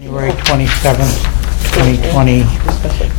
January 27th, 2020,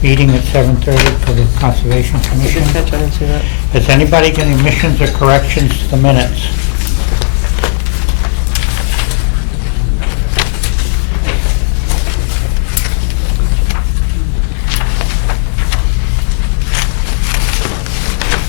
meeting at 7:30 for the Conservation Commission. Good catch, I didn't see that. Has anybody got any omissions or corrections to the minutes?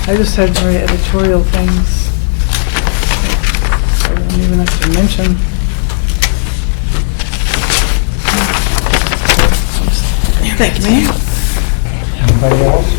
I just had very editorial things. I don't even have to mention. Thank you, ma'am. Anybody else?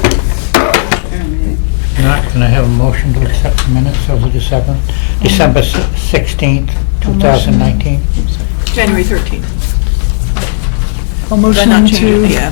Not, can I have a motion to accept the minutes of the December 16th, 2019? January 13th. A Did I motion not change it? to, Yeah.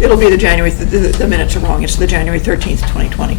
It'll be the January, the minutes are wrong. It's the January 13th, 2020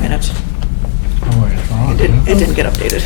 minutes. Oh, it's wrong. It didn't get updated.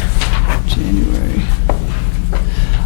January.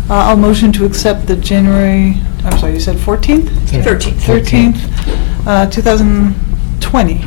I'll motion to accept the January, I'm sorry, you said 14th? 13th. 13th, 2020.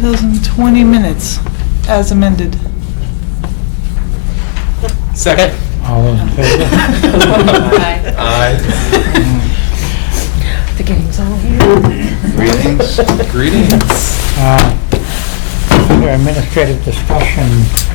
2020 minutes as amended. Second. All those in favor? Aye. The gang's all here. Greetings. Greetings. Under administrative discussion,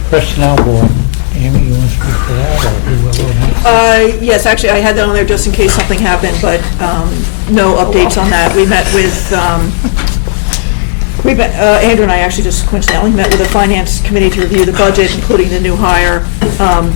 personnel board. Amy, you want to speak to that, or who will? Yes, actually, I had that on there just in case something happened, but no updates on that. We met with, Andrew and I actually just coincidentally met with the Finance Committee to review the budget, including the new hire.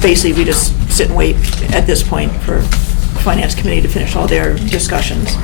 Basically, we just sit and wait at this point for the Finance Committee to finish all their discussions.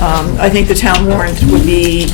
I think the town warrant would be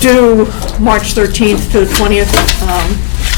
due March 13th to the 20th,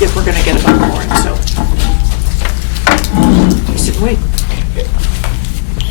if we're going to get it on the warrant, so. We sit and wait.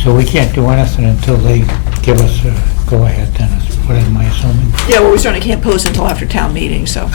So we can't do anything until they give us a go-ahead, then, is what am I assuming? Yeah, well, we certainly can't post until after town meeting, so.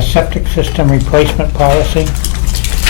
Septic system replacement policy.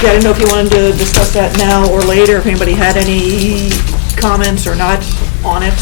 Yeah, I didn't know if you wanted to discuss that now or later, if anybody had any comments or not on it.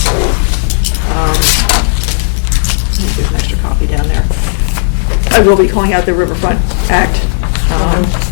There's an extra copy down there. I will be calling out the Riverfront Act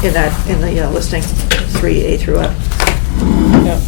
in the listing, 3A through F. Yep.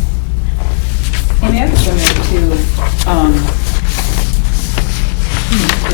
And the other thing there too,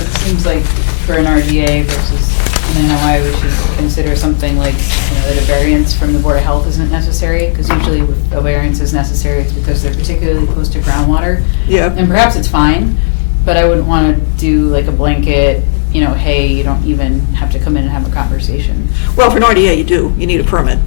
it seems like for an RDA versus an NOI, we should consider something like, that a variance from the Board of Health isn't necessary, because usually if a variance is necessary, it's because they're particularly close to groundwater. Yeah. And perhaps it's fine, but I wouldn't want to do like a blanket, hey, you don't even have to come in and have a conversation. Well, for an RDA, you do. You need a permit.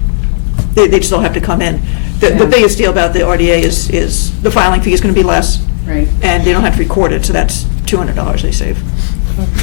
They still have to come in. The Yeah. biggest deal about the RDA is the filing fee is going to be less, Right. and they don't have to record it, so that's $200 they save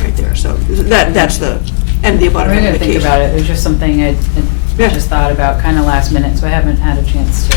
right there. So that's the, and the abutter I'm going to think notification. about it. There's just something I Yeah. just thought about kind of last minute, so I haven't had a chance to.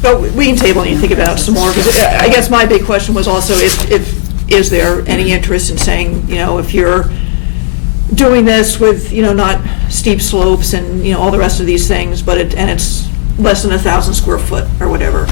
But we can table it and think about it some more, because I guess my big question was also is there any interest in saying, if you're doing this with, not steep slopes and, all the rest of these things, but it's less than 1,000 square foot or whatever,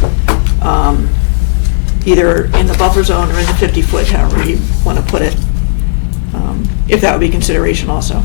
either in the buffer zone or in the 50-foot, however you want to put it, if that would be consideration also.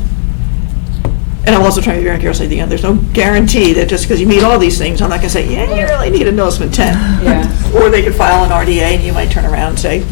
And I'm also trying to be very careful, there's no guarantee that just because you meet all these things, I'm not going to say, yeah, you really need a notice of intent. Yeah. Or they could file an RDA and you might turn around and say,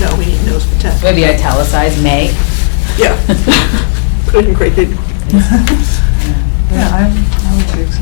no, we need a notice of intent. Maybe italicize may. Yeah. Put it in great big. Yeah, I would be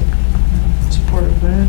supportive of that.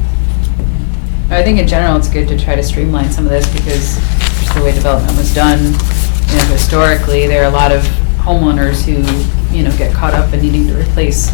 I think in general, it's good to try to streamline some of this because just the way development was done, historically, there are a lot of homeowners who, get caught up in needing to replace.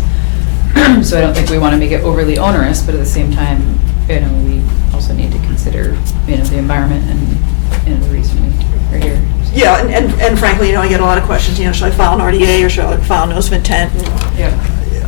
So I don't think we want to make it overly onerous, but at the same time, we also need to consider, the environment and, the reason we're here. Yeah, and frankly, I get a lot of questions, should I file an RDA or should I file a notice of intent? And Yeah.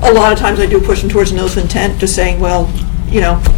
a lot of times I do push them towards a notice of intent, just saying, well,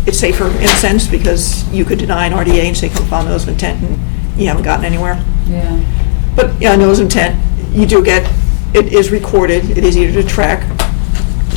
it's safer in a sense because you could deny an RDA and say, come file a notice of intent and you haven't gotten anywhere. Yeah. But, notice of intent, you do get, it is recorded, it is easier to track.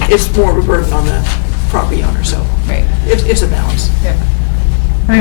It's more of a burden on the property owner, so Right. it's a balance. Yeah.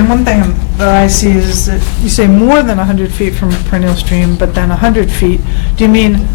One thing that I see is that you say more than 100 feet from a perennial stream, but then 100 feet. Do you mean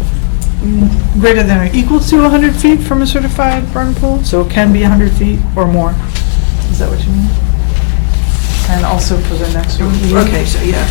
greater than or equal to 100 feet from a certified burn pool? So it can be 100 feet or more? Is that what you mean? And also for the next one? Okay, so yeah.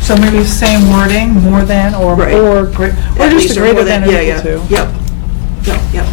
So maybe same wording, more than, or, Right. or great, or At just least a or greater more than than- or yeah, equal yeah. to. Yep, yep.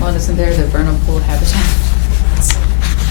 Well, isn't there the vernal pool habitat?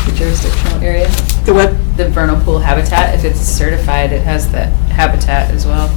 The jurisdictional area? The what? The vernal pool habitat, if it's certified, it has that habitat as well.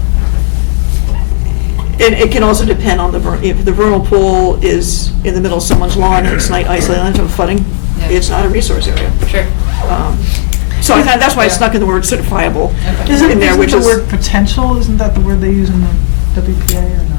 And it can also depend on if the vernal pool is in the middle of someone's lawn and it's not isolated from flooding, Yeah. it's not a resource area. Sure. So I thought that's why I Yeah. snuck in the word certifiable Okay. Isn't in there, which the is, word potential, isn't that the word they use in the WPA or no?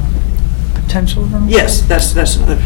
Potential vernal? yes, that's another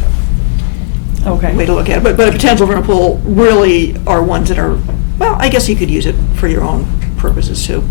Okay. way to look at it. But a potential vernal pool really are ones that are, well, I guess you could use it for your own purposes too.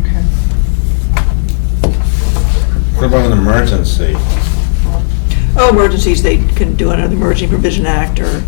Okay. What about an emergency? Oh, emergencies, they can do it under the Emergency Provision Act or,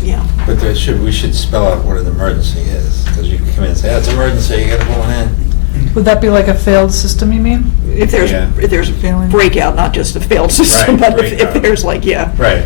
yeah. But we should spell out what an emergency is, because you can come in and say, oh, it's an emergency, you gotta go in. Would that be like a failed system, you mean? If there's a Failing. breakout, not just a failed system, Right, but if breakout. there's like, yeah. Right.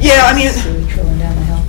Yeah, I mean, Slowly trolling down the hill.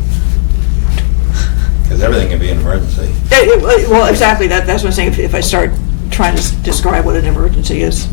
Because everything can be an emergency. well, exactly, that's what I'm saying, if I start trying to describe what an emergency is.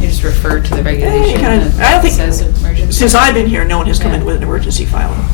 You just refer to the regulation kinda- I don't that think- says emergency. Since I've been here, no one has come in Yeah. with an emergency filing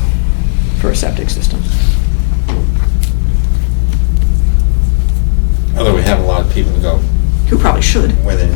for a septic system. Although we have a lot of people to go Who probably should. within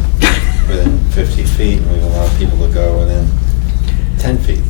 50 feet, and we have a lot of people to go within 10 feet.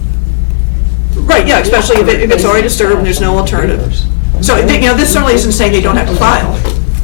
Right, yeah, especially if it's already disturbed and there's no alternative. So, this certainly isn't saying they don't have to file.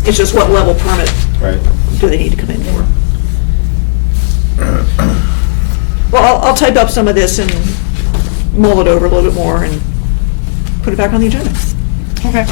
It's just what level permit Right. do they need to come in for? Well, I'll type up some of this and mull it over a little bit more and put it back on the agenda. Okay.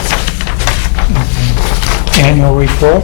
Annual report?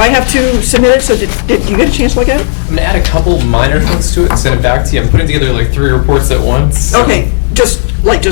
I have to submit it, so did you get a chance to look at it? I'm gonna add a couple minor things to it and send it back to you. I'm putting together like 3 reports at once. so- Okay, just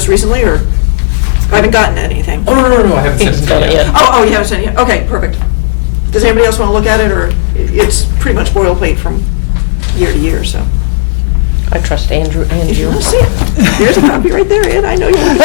recently, or? I haven't gotten anything. Oh, no, I haven't sent it to you yet. Oh, you haven't sent it yet? Okay, perfect. Does anybody else want to look at it, or it's pretty much boilerplate from year to year, so. I trust Andrew and If you you. want to see it, there's a copy right there, Ed, I know you want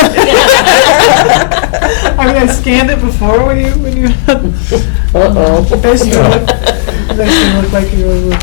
I mean, I scanned it before when you. Uh-oh. It basically looked like you were,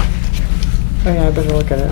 oh yeah, I better look at it.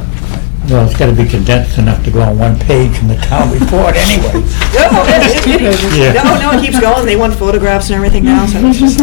Well, it's gotta be condensed enough to go on one page in the town report anyway. Yeah. No, it keeps going, they want photographs and everything now, so it's just,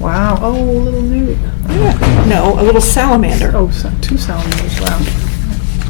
Wow, oh, a little nude. no, a little salamander. Oh, 2 salamanders, wow.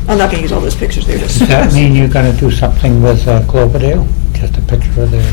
I'm not gonna use all those pictures, they're just. Does that mean you're gonna do something with Cloverdale? Just a picture of their,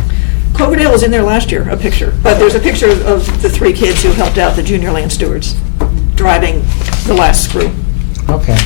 Cloverdale was in there last year, a picture, but there's a picture of the 3 kids who helped out the junior land stewards driving the last screw. okay.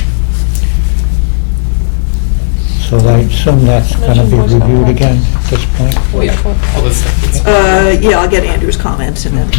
So I assume that's gonna be reviewed again at this point? Oh, yeah, all this stuff. It's- Yeah, I'll get Andrew's comments and then,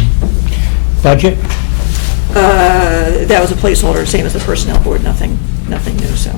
Budget? that was a placeholder, same as the personnel board, nothing new, so.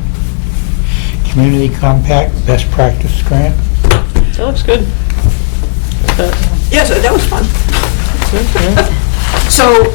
Community compact, best practice grant? That looks good. Yeah, so that was fun. So,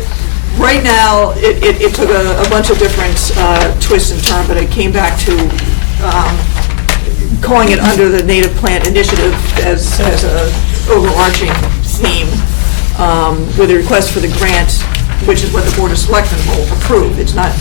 right now, it took a bunch of different twists and turns, but it came back to calling it under the Native Plant Initiative as a overarching theme, with a request for the grant, which is what the Board of Selectmen will approve. It's not,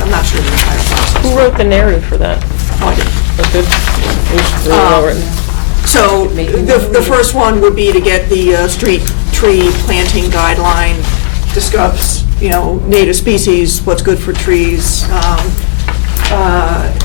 I'm not sure the entire process. Who wrote the narrative for that? Oh, I didn't. Was good? It was really well written. So, the first one would be to get the street tree planting guideline, discuss, native species, what's good for trees.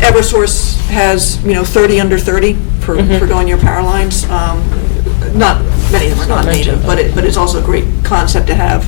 Eversource has, 30 under 30 for going your power lines. Not, many of them are not native, but it's also a great concept to have.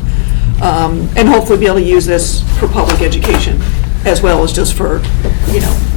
And hopefully be able to use this for public education, as well as just for,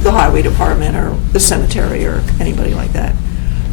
the highway department or the cemetery or anybody like that.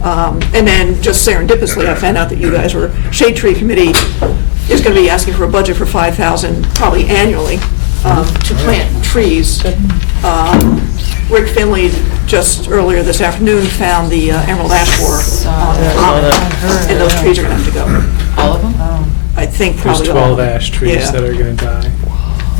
And then just serendipitously, I found out that you guys were, Shade Tree Committee is going to be asking for a budget for $5,000 probably annually to plant trees. Rick Finley just earlier this afternoon found the emerald ash borer on the Yeah, I saw top, that. and those trees are going to have to go. All of them? I think There's probably all of 12 them. ash trees Yeah. that are gonna die.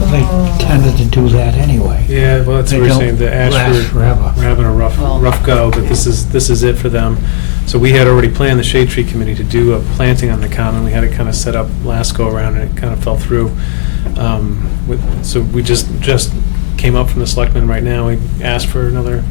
They tended to do that anyway. Yeah, well, that's They what we're don't saying, the last Ashford, forever. we're having a rough go, but this is it for them. So we had already planned, the Shade Tree Committee, to do a planting on the common. We had it kind of set up last go-around, and it kind of fell through. So we just came up from the selectmen right now. We asked for another,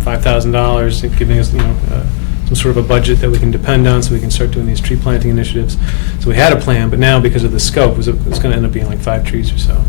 $5,000, giving us, some sort of a budget that we can depend on, so we can start doing these tree planting initiatives. So we had a plan, but now, because of the scope, it's going to end up being like 5 trees or so.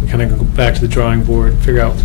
We kind of go back to the drawing board, figure out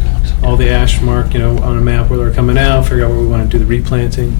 all the ash mark, on a map where they're coming out, figure out where we want to do the replanting.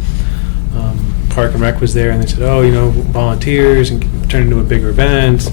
Park and Rec was there, and they said, volunteers, and turn it into a bigger event. So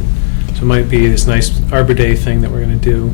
it might be this nice Arbor Day thing that we're going to do.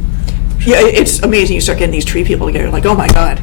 Yeah, it's amazing, you start getting these tree people together, like, oh my God.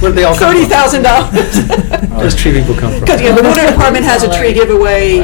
Where do they all come from? $30,000. Where does tree people come from? Because, the water department has a tree giveaway.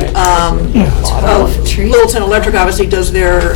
Littleton Electric obviously does their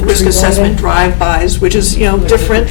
risk assessment drive-bys, which is, different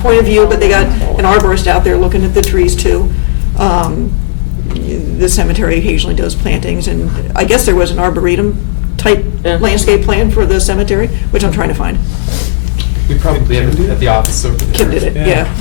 point of view, but they got an arborist out there looking at the trees too. The cemetery occasionally does plantings, and I guess there was an arboretum-type landscape plan for the cemetery, which I'm trying to find. We probably have it at the office over there. Kim did it, yeah.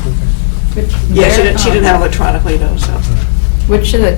Yeah, she didn't have it electronically though, so. Which of the,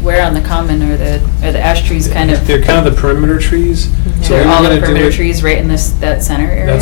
where on the common are the ash trees kind of? They're kind of the perimeter trees. So They're we were all the gonna do perimeter it- trees right in that center area?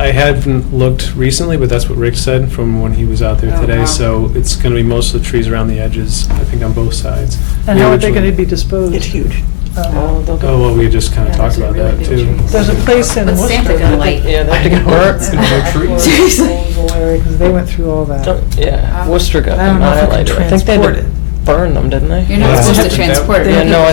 I hadn't looked recently, but that's what Rick said from when he was out there Oh, today. wow. So it's going to be most of the trees around the edges, I think on both sides. And We how are they originally- going to be disposed? It's huge. Oh, they'll Oh, go. well, we just kind of Yeah, talked those are about really that big too. trees. There's a place in What's Worcester. Santa gonna light? Yeah, they have to get It's gonna be no trees. Seriously? Because they went through all that. Yeah, Worcester got I don't them know if we can highlighted. I think they transport had it. to burn them, didn't they? You're not Yeah. supposed to That- transport it. that- Yeah, no, I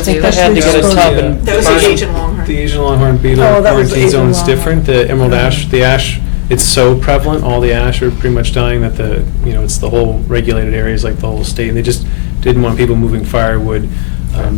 think they had to get a tub and That was burn the 'em. Asian longhorn. The Asian longhorn beetle Oh, that was quarantine Asian zone is longhorn. different. The emerald ash, the ash, it's so prevalent, all the ash are pretty much dying that it's the whole regulated areas, like the whole state, and they just didn't want people moving firewood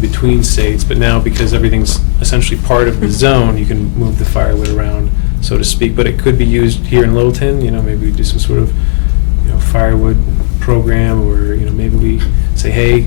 between states, but now because everything's essentially part of the zone, you can move the firewood around, so to speak, but it could be used here in Littleton, maybe we do some sort of, firewood program, or, maybe we say, hey,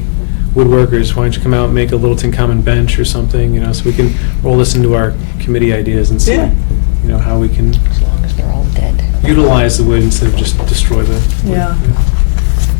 woodworkers, why don't you come out and make a Littleton Common bench or something, so we can roll this into our committee ideas and see, Yeah. How we can As long as they're all dead. utilize the wood instead of just destroy the wood. Yeah.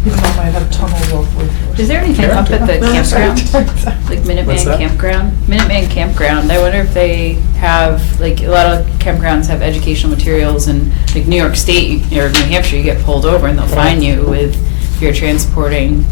Even though I have tunnel rope with. Is there anything up at the campground? Like What's Minuteman that? Campground? Minuteman Campground, I wonder if they have, a lot of campgrounds have educational materials, and like New York State or New Hampshire, you get pulled over and they'll fine you if you're transporting,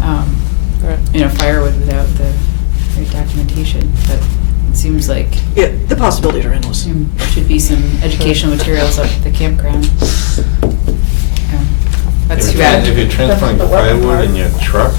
Right. firewood without the right documentation. But it seems like Yeah, the possibilities are endless. there should be some educational materials up at the campground. Yeah. That's too bad. If you're transporting firewood in your truck,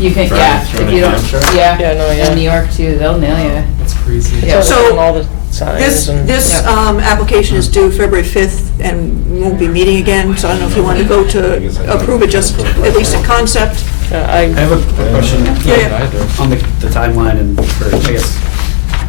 You can, Driving yeah, through if New you don't, Hampshire? yeah. Yeah, no, yeah. In New York too, they'll nail you. That's crazy. Yeah. So- And all the signs This, and. this Yep. application is due February 5th, and we won't be meeting again, so I don't know if you want to go to approve it just at least in concept. I have a question Yeah. on the timeline and for, I guess,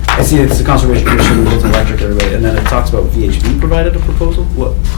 I see it's the Conservation Commission, Littleton Electric, everybody, and then it talks about VHB provided a proposal.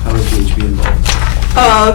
How is VHB involved?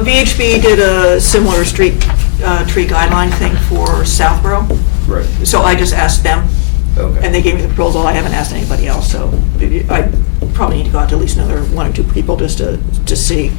VHB did a similar tree guideline thing for Southborough, Right. so I just asked them, Okay. and they gave me the proposal. I haven't asked anybody else, so I probably need to go out to at least another 1 or 2 people just to see.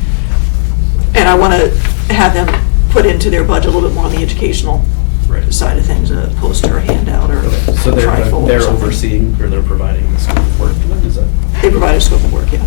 And I want to have them put into their budget a little bit more on the educational Right. side of things, a poster, a handout, or Okay. So trifold or they're something. overseeing, or they're providing the scope of work, is that? They provide a scope of work, yeah.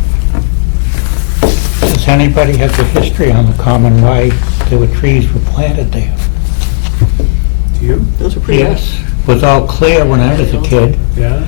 Does anybody have the history on the common, why there were trees were planted there? Do you? Those are pretty old. Yes, was all clear when I was a kid. Yeah?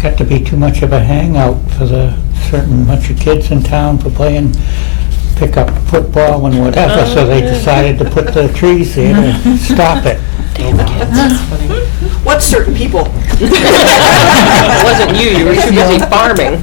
Got to be too much of a hangout for the certain bunch of kids in town for playing pickup football and whatever, so they decided to put the trees there to stop it. What certain people? It wasn't you, you were too busy farming.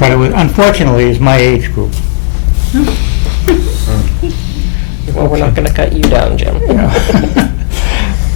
But it was, unfortunately, it's my age group. Well, we're not gonna cut you down, Jim.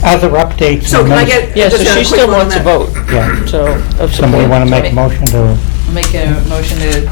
Other updates? So on can I those? get? Yeah, so just a she quick still one on wants to that? vote, Yeah. so. of Somebody support. want to make a motion to, I'll make a motion to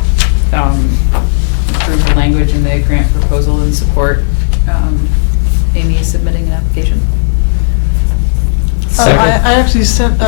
approve the language in the grant proposal and support Amy submitting an application. I actually sent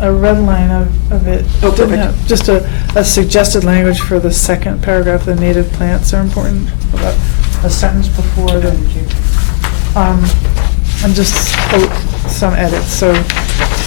a red line of it. Oh, Didn't perfect. have- Just a suggested language for the second paragraph, the native plants are important, about a sentence before the, and just some edits, so,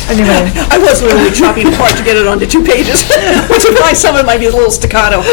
anyway. I was literally chopping it apart to get it onto 2 pages, which is why some of it might be a little staccato. I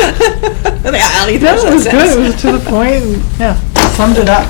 don't even That know was what good, it was to the point, and, yeah, summed it up.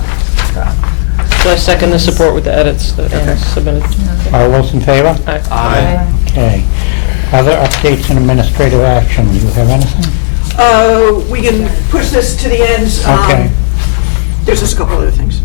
So I second the support with the edits that Ann submitted. All those in favor? Aye. Okay. Other updates and administrative action, do you have anything? We can push this to the end. Okay. There's just a couple other things.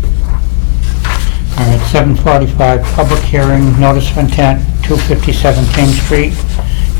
All right, 7:45, public hearing, notice of intent, 257 King Street,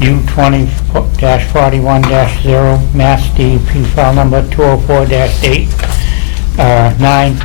U20-41-0, Mass DEP file number 204-8, 9,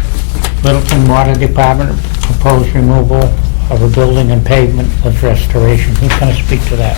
Littleton Water Department, proposed removal of a building and pavement with restoration. Who's going to speak to that?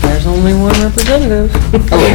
There's only one representative. Hello,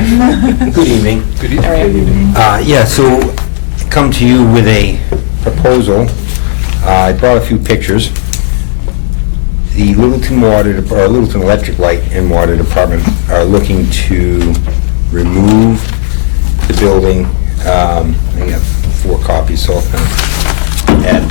good evening. Good evening. Yeah, so come to you with a proposal. I brought a few pictures. The Littleton Littleton Electric Light and Water Department are looking to remove the building. I got 4 copies, so at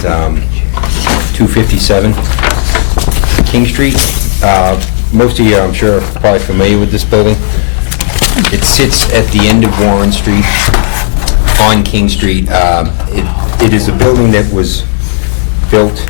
257 King Street. Most of you, I'm sure, are probably familiar with this building. It sits at the end of Warren Street on King Street. It is a building that was built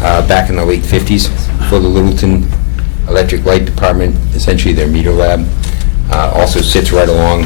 back in the late 50s for the Littleton Electric Light Department, essentially their meter lab. Also sits right along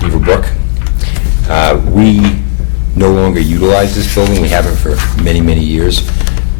Beaver Brook. We no longer utilize this building. We haven't for many, many years.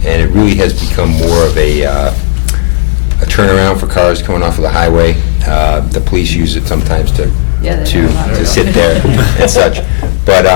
And it really has become more of a turnaround for cars coming off of the highway. The police use it sometimes to sit there and such. But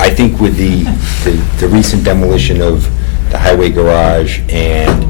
I think with the recent demolition of the highway garage and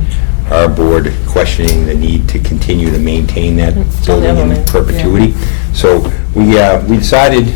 our board questioning the need to continue to maintain that building in perpetuity. So we decided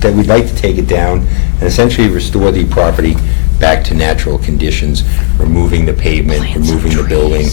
that we'd like to take it down and essentially restore the property back to natural conditions, removing the pavement, removing the building.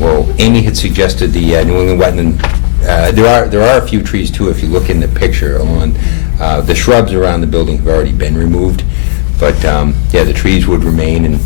Well, Amy had suggested the New England wetland. There are a few trees too, if you look in the picture. The shrubs around the building have already been removed, but yeah, the trees would remain, and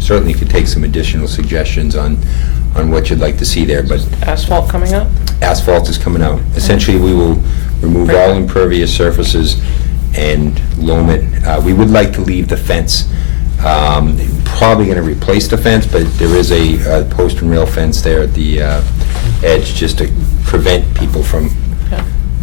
certainly could take some additional suggestions on what you'd like to see there. But Asphalt coming up? asphalt is coming out. Essentially, we will remove all impervious surfaces and loam it. We would like to leave the fence. Probably going to replace the fence, but there is a post and rail fence there at the edge just to prevent people from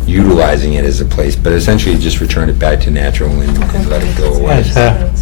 utilizing it as a place. But essentially, just return it back to natural and let it go away. As a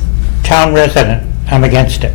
town resident, I'm against it,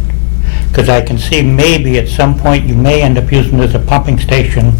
because I can see maybe at some point you may end up using it as a pumping station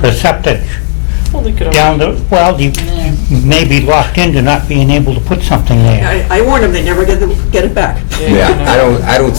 for septic Well, they could down the, well, you may be locked into not being able to put something there. I warned them, they never get it back. Yeah, I don't,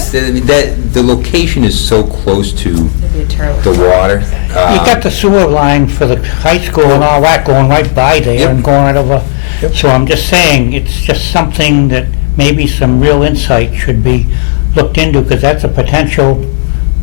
the location is so close to It'd be a terrible. the water. You got the sewer line for the high school and all that going right by there Yep. and going right over. Yep. So I'm just saying, it's just something that maybe some real insight should be looked into, because that's a potential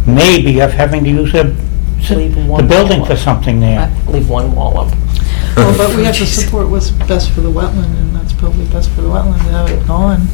maybe of having to use the building for something there. Leave one wall up. Well, but we have to support what's best for the wetland, and that's probably best for the wetland to have it gone.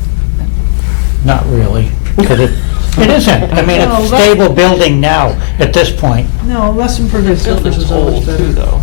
Not really, because it isn't. I mean, it's a stable building now at this point. No, less impervious surface Building's is always old too, better, though.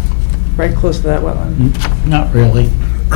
right close to that wetland. Not really.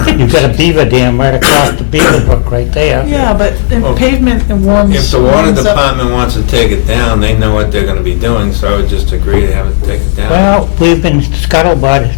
You've got a beaver dam right across the beaver brook right there. Yeah, but in Well, pavement and warms. If the water warms up- department wants to take it down, they know what they're gonna be doing, so I would just agree to have it take it down. Well, we've been scuttlebutt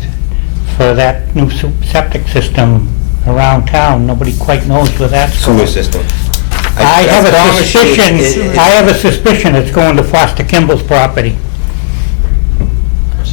for that new septic system around town. Nobody quite knows where that's Sewer going. system. I have a promise you, suspicion it's going to Foster Kimball's property.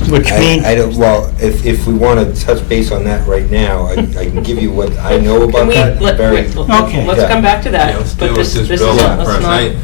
Which means, I don't, well, if we want to touch base on that right now, I can give you what I know Can about we, that. Okay. let's come back to Yeah, that, let's but deal this with this is, building let's first. not, I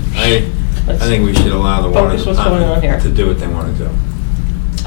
let's- think we should allow the water Focus what's going on here. department to do what they want to do.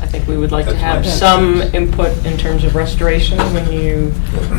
I think we would like to That's have my- some input in terms of restoration when you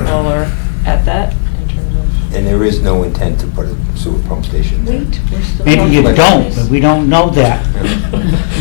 all are at that, in terms of And there is no intent to put a sewer pump station there. Maybe you don't, but we don't know that.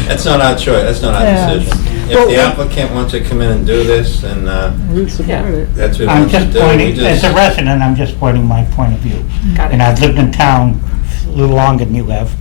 That's not our choice, that's not our Yeah. decision. Well, If the applicant wants to come in and do this, and We support it. that's what he I'm wants to just do, we pointing, as just... a resident, I'm just pointing my point of view. Got And it. I've lived in town a little longer than you have.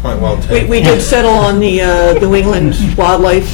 Point well taken. We did settle on the New England wildlife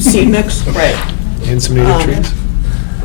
seed mix. Right. And some native Um, trees.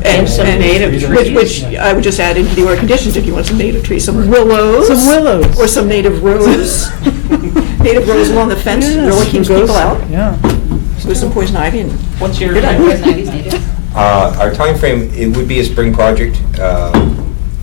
And some native Which I would just add into the order conditions if you want some native trees, some willows. Some willows. Or some native rose. Native rose along the fence, Yes, really keeps people out. Yeah. With some poison ivy and What's your Good time? idea. Poison ivy's native. Our timeframe, it would be a spring project,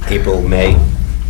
April, May.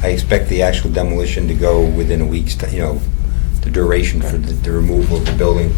I expect the actual demolition to go within a week's, the duration for the removal of the building,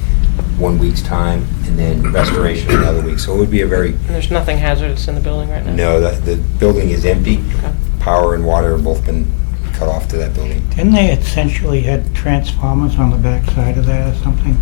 1 week's time, and then restoration another week. So it would be a very, And there's nothing hazardous in the building right now? no, the building is empty. Okay. Power and water have both been cut off to that building. Didn't they essentially had transformers on the back side of that or something?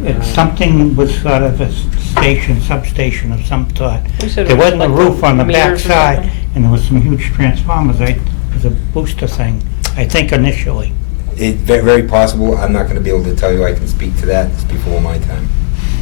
It's something with sort of a station, substation of some sort. You said There wasn't a like roof on the back meters or side, something? and there was some huge transformers. It was a booster thing, I think initially. It's very possible. I'm not going to be able to tell you I can speak to that. It's before my time.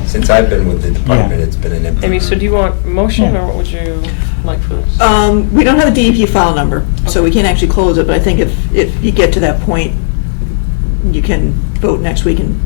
Since I've been with the department, Yeah. it's been an empty. Amy, so do you want motion, Yeah. or what would you like for this? We don't have a DEP file number, so we can't actually close it, but I think if you get to that point, you can vote next week and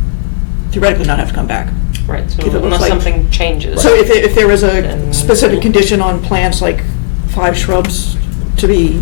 theoretically not have to come back. Right, so if it looks unless like- something changes. So if there was a Then- specific condition on plants, like 5 shrubs to be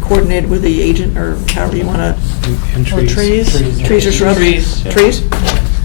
coordinated with the agent, or however you want to, And Or trees. trees or shrubs? Trees, yeah. Trees?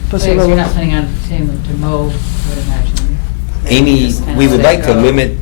Plus So a you're little- not planning on continuing to mow, I would imagine. Amy, Just kinda we would let it like to go. limit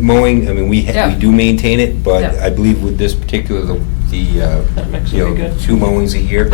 mowing. I mean, we Yeah. do maintain it, but Yeah. I believe with this particular, That mix would be good. 2 mowings a year,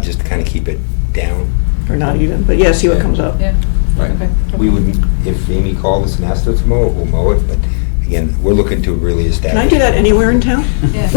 just to kind of keep it down. Or not even, but yeah, see what comes up. Yeah. Right. Okay. We would, if Amy called us and asked us to mow it, we'll mow it, but again, we're looking to really establish. Can I do that anywhere in town? Yeah.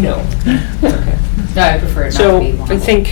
No. Okay. No, I prefer it not to So be long. I think,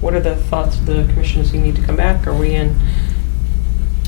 what are the thoughts of the commission? Does he need to come back? Are we in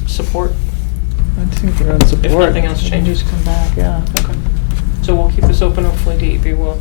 support? I think we're on support. If nothing else changes. Just come back, yeah. Okay. So we'll keep this open. Hopefully DEP will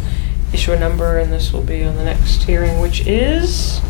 issue a number, and this will be on the next hearing, which is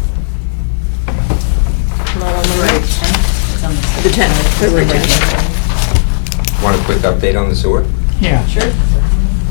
not on the right. It's on The 10th, February 10th. Want a quick update on the sewer? Yeah. Sure.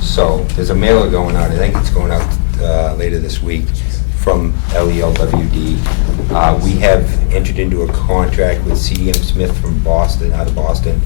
So, there's a mailer going out, I think it's going out later this week, from LELWD. We have entered into a contract with CDM Smith from Boston, out of Boston.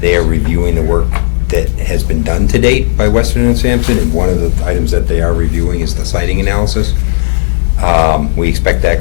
They are reviewing the work that has been done to date by Western and Sampson, and one of the items that they are reviewing is the siting analysis. We expect that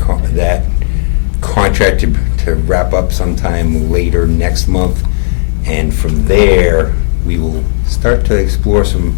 contract to wrap up sometime later next month, and from there, we will start to explore some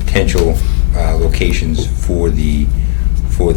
potential locations for the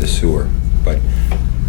sewer. But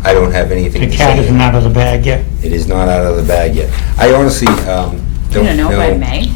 I don't have anything The to cat say. isn't out of the bag yet. It is not out of the bag yet. I honestly You don't don't know by May?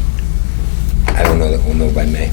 I don't know that we'll know by May.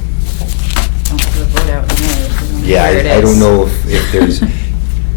Don't put a vote out in May. if you don't know Yeah, where it I don't is. know if there's,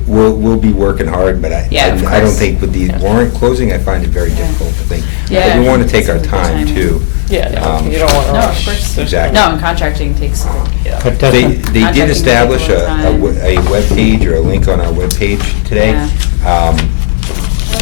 we'll be working hard, but Yeah, of I don't course. think with the warrant closing, I find it very Yeah. difficult to think. Yeah. But we want to take our It's a good time timing. too. Yeah, no, Um, you don't want to No, of rush. course. Exactly. No, and contracting takes, Yeah. But They doesn't, did Contracting establish takes a long time. a webpage or a link on our webpage today,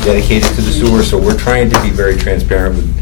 dedicated to the sewer, so we're trying to be very transparent with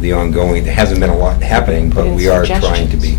the ongoing, there hasn't been a lot happening, but we are trying to be.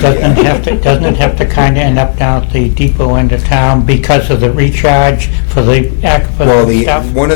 doesn't it have to kind of end up down at the depot end of town because of the recharge for the Well, aquifer stuff? one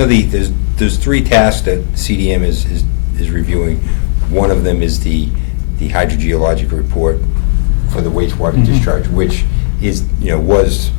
of the, there's 3 tasks that CDM is reviewing. One of them is the hydrogeologic report for the wastewater discharge, which is, was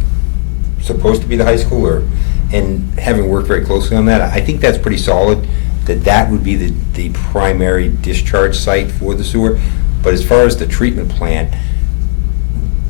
supposed to be the high school, and having worked very closely on that, I think that's pretty solid, that would be the primary discharge site for the sewer. But as far as the treatment plant,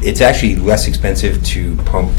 it's actually less expensive to pump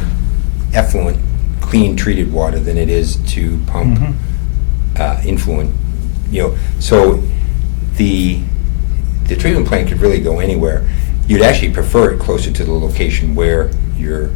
effluent, clean treated water than it is to pump influent. So the treatment plant could really go anywhere. You'd actually prefer it closer to the location where you're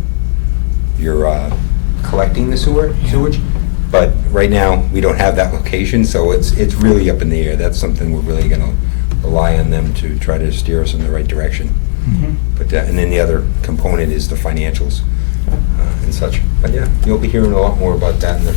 collecting the sewage. But right now, we don't have that location, so it's really up in the air. That's something we're really gonna rely on them to try to steer us in the right direction. Mhm. But, and then the other component is the financials and such. But yeah, you'll be hearing a lot more about that in the.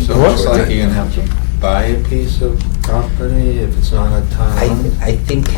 So it looks like you're gonna have to buy a piece of property if it's not a town. I think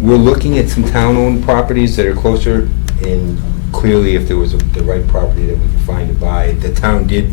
we're looking at some town-owned properties that are closer, and clearly if there was the right property that we could find to buy, the town did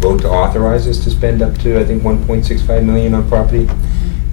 vote to authorize us to spend up to, I think, 1.65 million on property.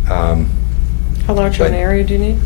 How large of an But- area do you need?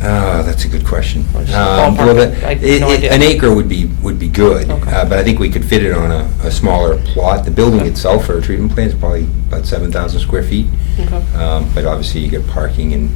That's a good question. Or just a ballpark? I have no idea. An acre would be good, Okay. but I think we could fit it on a smaller plot. The building itself for a treatment plant is probably about 7,000 square feet. Okay. But obviously you get parking and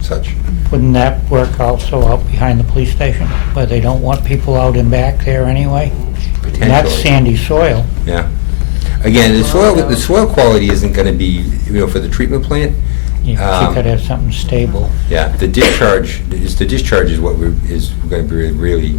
such. Wouldn't that work also out behind the police station, where they don't want people out and back there anyway? And that's Potentially. sandy soil. Yeah. Again, the soil quality isn't gonna be, for the treatment plant. You gotta have something stable. Yeah, the discharge is what is gonna be really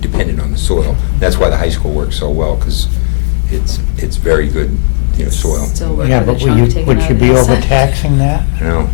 dependent on the soil. That's why the high school works so well, because it's very good, soil. Still work Yeah, with a but chunk taken would out you of be the outside. I overtaxing that? know.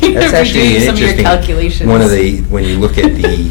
You're That's actually redoing an some of your interesting, calculations. one of the, when you look at the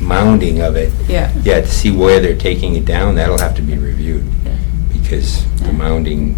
mounding of it, Yeah. to see where they're taking it down, that'll have to be reviewed. Yeah. Because the Yeah. mounding,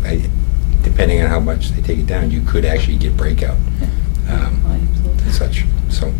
depending on how much they take it down, you could actually get breakout Well, absolutely. and such, so.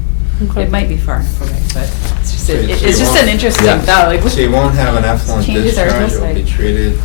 It might be far enough away, but it's just, So you it's just won't- an interesting Yeah. thought, like. So you won't have an effluent Changes our discharge, it'll be hillside. treated?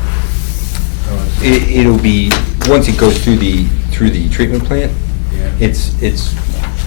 It'll be, once it goes through the treatment plant, Yeah. it's,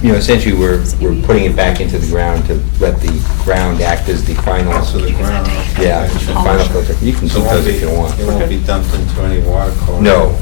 essentially we're putting it back into the ground to let the ground act as the final, So the ground. yeah, the final filter. You can So keep it won't those if you want. It won't be dumped into any water column? No,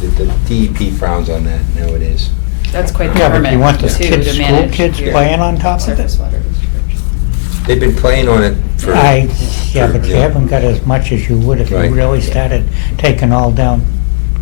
the DEP frowns on that nowadays. That's quite the Yeah, but permit, you want the too, kids, to school manage kids your playing on top of surface it? water discharge. They've been playing on it for. Yeah, but you yeah. haven't got as much as you would if you Right. really started taking all down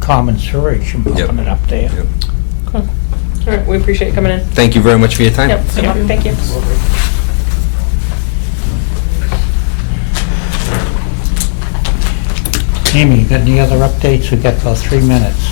common sewage and Yep. pumping it up there. Yep. Cool. All right, we appreciate you coming in. Thank you very much for your time. Yep, good luck. Thank you. Amy, you got any other updates? We've got about 3 minutes.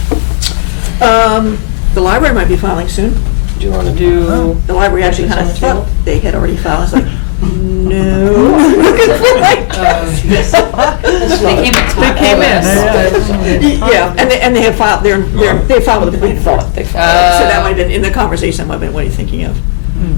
The library might be filing soon. Do you want to do? The library actually kind of It's on the thought table? they had already filed. It's like, no. They came at top. They came in, Yeah, and they have filed, they filed with the planning board. So that might have been, in the conversation, that might have been, what are you thinking of?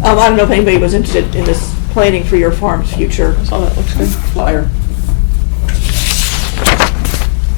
I don't know if anybody was interested in this planning for your farm's future Oh, that looks good. flyer.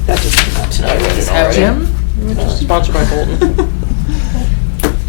That just came out I read today. it already. Jim? Sponsored by Bolton.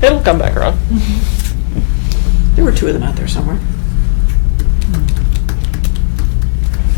It'll come back around. There were 2 of them out there somewhere.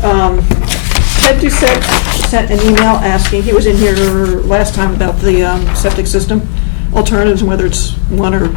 Ted Doucette sent an email asking, he was in here last time about the septic system alternatives and whether it's 1 or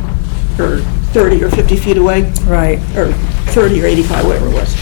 30 or 50 feet away. Right. Or 30 or 85, whatever it was.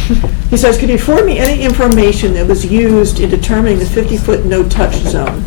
He says, could you forward me any information that was used in determining the 50-foot no-touch zone?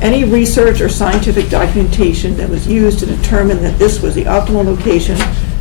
Any research or scientific documentation that was used to determine that this was the optimal location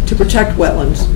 to protect wetlands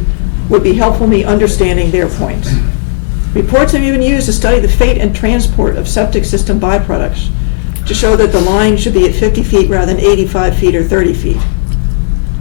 would be helpful me understanding their points. Reports have even used to study the fate and transport of septic system byproducts to show that the line should be at 50 feet rather than 85 feet or 30 feet.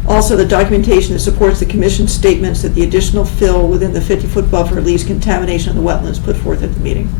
Also, the documentation that supports the commission's statements that the additional fill within the 50-foot buffer leaves contamination of the wetlands put forth at the meeting.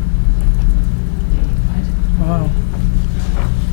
Wow.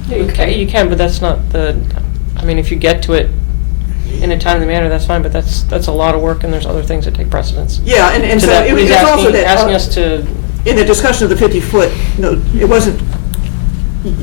Yeah, you can, but that's not I mean, if you get to it in a timely manner, that's fine, but that's a lot of work, and there's other things that take precedence. Yeah, and So so that, it was he's it's also that. asking us to, In the discussion of the 50-foot, no, it wasn't,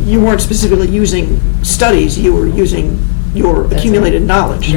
you weren't specifically using studies, you were using your accumulated knowledge.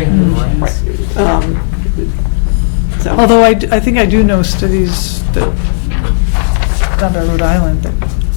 So, Although I think I do know studies that, down by Rhode Island, that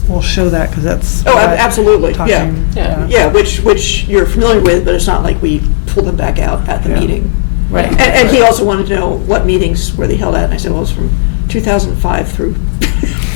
will show that, because that's. Oh, absolutely, talking- Yeah. yeah, which you're familiar with, but it's not like we pulled them back out at the Yeah. meeting. Right. And he also wanted to know what meetings were they held at, and I said, well, it's from 2005 through.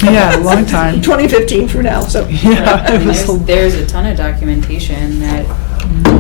Yeah, a long time. 2015 through now, so. Yeah, I it mean, was a- there's a ton of documentation that,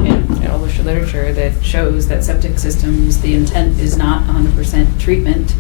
in published literature, that shows that septic systems, the intent is not 100% treatment.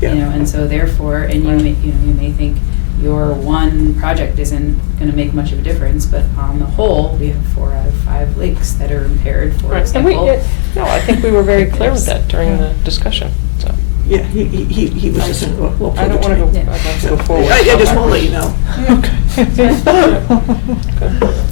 Yeah. And so therefore, and you may think, your one project isn't gonna make much of a difference, but on the whole, we have 4 out of 5 lakes that are impaired, for Right, and we, example. no, I think we were very clear with that during the discussion, so. Yeah, he was just saying, well, I don't wanna go, Yeah. I'd like to go forward. I just want to let you know.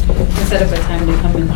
We'll set up a time to come and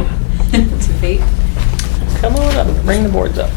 to debate. Come on up, bring the boards up.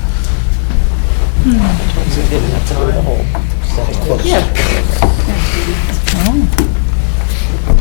We didn't have to do the whole setting up. Yeah.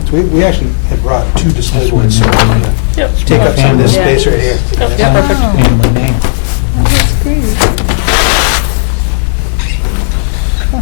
So we actually had brought 2 display boards, so we're gonna Yep. take up some of this Yeah. space right here. Yeah, perfect. Family name. So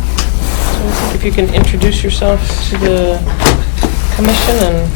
if you can introduce yourself to the commission and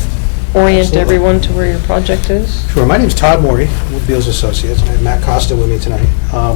orient Absolutely. everyone to where your project is. Sure, my name's Todd Morey with Beals Associates. I have Matt Costa with me tonight.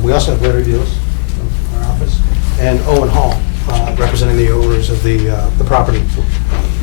We also have Larry Beals from our office, and Owen Hall, representing the owners of the property,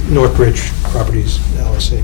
Northbridge Properties LLC.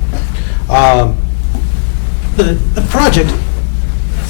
The project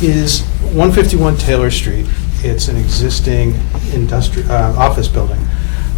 is 151 Taylor Street. It's an existing office building,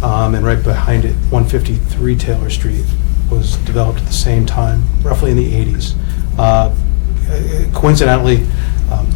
and right behind it, 153 Taylor Street was developed at the same time, roughly in the 80s. Coincidentally,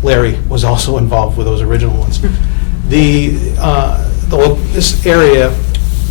Larry was also involved with those original ones. This area,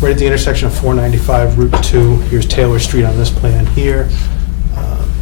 right at the intersection of 495 Route 2, here's Taylor Street on this plan here.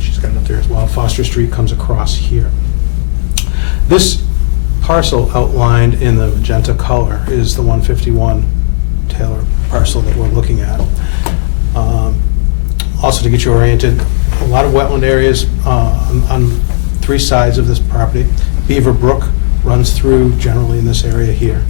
She's got it up there as well. Foster Street comes across here. This parcel outlined in the magenta color is the 151 Taylor parcel that we're looking at. Also, to get you oriented, a lot of wetland areas on 3 sides of this property. Beaver Brook runs through generally in this area here.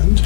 And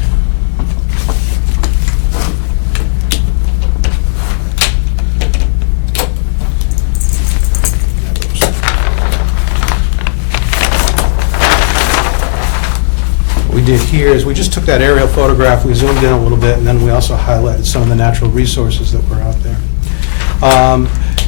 what we did here is we just took that aerial photograph, we zoomed in a little bit, and then we also highlighted some of the natural resources that were out there.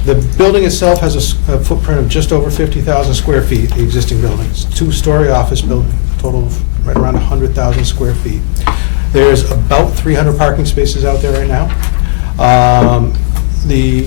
The building itself has a footprint of just over 50,000 square feet, the existing building. It's a 2-story office building, total of right around 100,000 square feet. There's about 300 parking spaces out there right now. The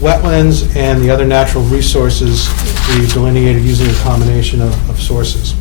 wetlands and the other natural resources we delineated using a combination of sources.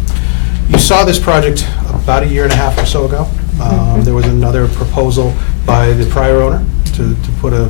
You saw this project about 1.5 years or so ago. There was another proposal by the prior owner to put a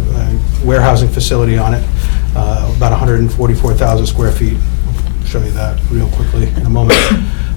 warehousing facility on it, about 144,000 square feet. I'll show you that real quickly in a moment.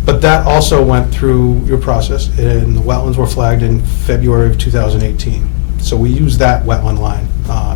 But that also went through your process, and the wetlands were flagged in February of 2018. So we used that wetland line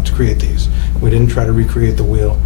to create these. We didn't try to recreate the wheel.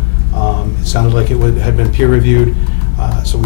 It sounded like it had been peer reviewed, so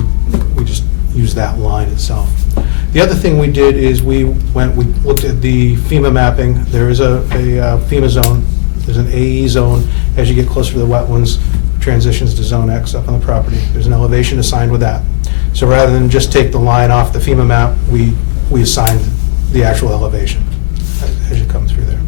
we just used that line itself. The other thing we did is we looked at the FEMA mapping. There is a FEMA zone. There's an AE zone. As you get closer to the wetlands, transitions to Zone X up on the property. There's an elevation assigned with that. So rather than just take the line off the FEMA map, we assigned the actual elevation as you come through there.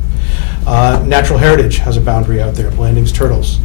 Natural Heritage has a boundary out there. Blanding's turtles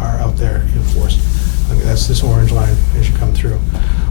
are out there in force. I mean, that's this orange line as you come through.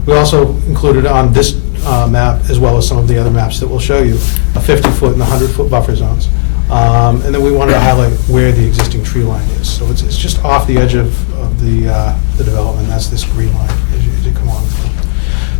We also included on this map, as well as some of the other maps that we'll show you, a 50-foot and 100-foot buffer zones. And then we wanted to highlight where the existing tree line is. So it's just off the edge of the development. That's this green line as you come on.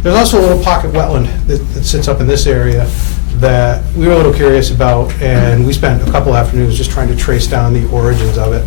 There's also a little pocket wetland that sits up in this area that we were a little curious about, and we spent a couple afternoons just trying to trace down the origins of it.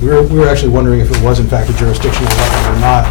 We were actually wondering if it was in fact a jurisdictional wetland or not.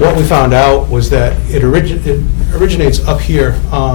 What we found out was that it originates up here,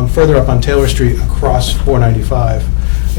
further up on Taylor Street across 495.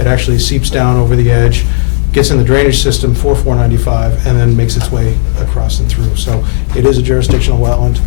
It actually seeps down over the edge, gets in the drainage system for 495, and then makes its way across and through. So it is a jurisdictional wetland.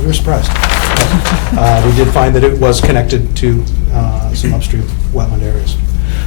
We were surprised. We did find that it was connected to some upstream wetland areas.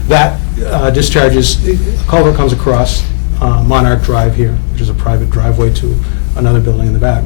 That discharges, a culvert comes across Monarch Drive here, which is a private driveway to another building in the back.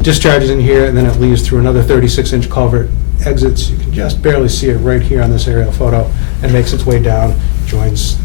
Discharges in here, and then it leaves through another 36-inch culvert, exits, you can just barely see it right here on this aerial photo, and makes its way down, joins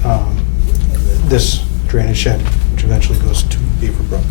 this drainage shed, which eventually goes to Beaver Brook.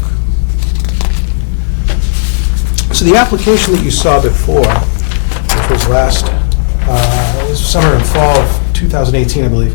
So the application that you saw before, which was last, it was summer and fall of 2018, I believe,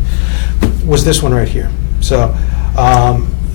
was this one right here. So,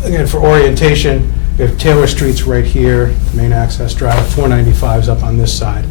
again, for orientation, we have Taylor Street's right here, main access drive, 495's up on this side,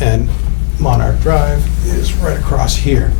and Monarch Drive is right across here.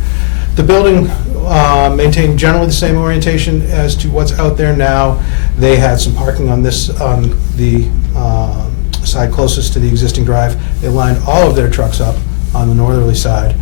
The building maintained generally the same orientation as to what's out there now. They had some parking on this, on the side closest to the existing drive. They lined all of their trucks up on the northerly side.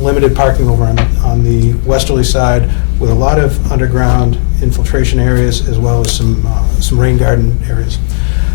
Limited parking over on the westerly side with a lot of underground infiltration areas as well as some rain garden areas.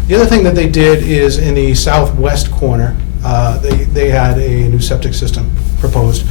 The other thing that they did is in the southwest corner, they had a new septic system proposed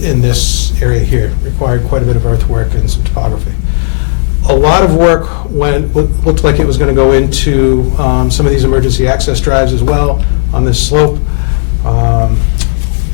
in this area here. Required quite a bit of earthwork and some topography. A lot of work looked like it was going to go into some of these emergency access drives as well on this slope.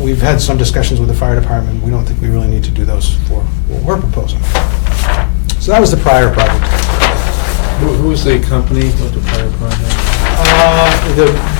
We've had some discussions with the fire department. We don't think we really need to do those for what we're proposing. So that was the prior project. Who was the company with the prior project?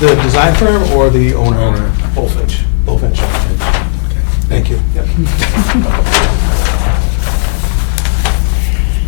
The design firm or the owner? Owner. Bullfinch. Bullfinch. Thank you. Yep.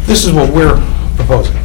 This is what we're proposing.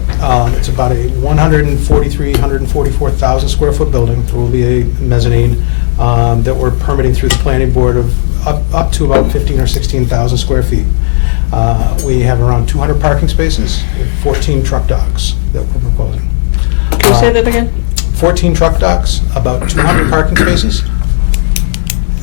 It's about a 144,000 square foot building. There will be a mezzanine that we're permitting through the planning board of up to about 15 or 16,000 square feet. We have around 200 parking spaces, 14 truck docks that we're proposing. Can you say that again? 14 truck docks, about 200 parking spaces.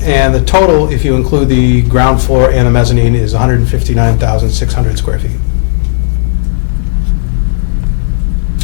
And the total, if you include the ground floor and the mezzanine, is 159,600 square feet.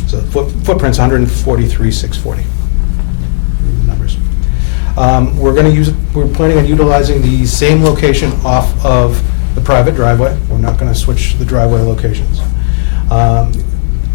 So the footprint's 143,640. Numbers. We're planning on utilizing the same location off of the private driveway. We're not going to switch the driveway locations.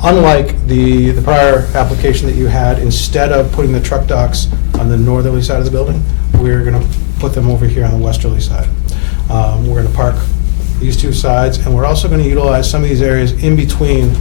Unlike the prior application that you had, instead of putting the truck docks on the northerly side of the building, we're going to put them over here on the westerly side. We're going to park these two sides, and we're also going to utilize some of these areas in between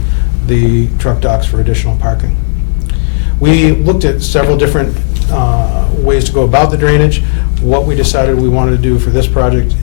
the truck docks for additional parking. We looked at several different ways to go about the drainage. What we decided we wanted to do for this project,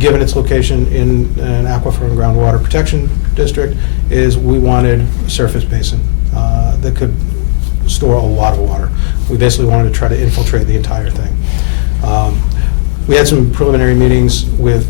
given its location in an aquifer and groundwater protection district, is we wanted a surface basin that could store a lot of water. We basically wanted to try to infiltrate the entire thing. We had some preliminary meetings with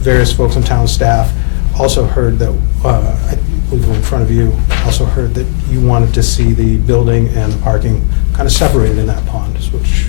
various folks on town staff. Also heard that, I believe we're in front of you, also heard that you wanted to see the building and the parking kind of separated in that pond, which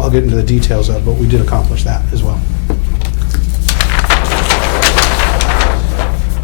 I'll get into the details of, but we did accomplish that as well.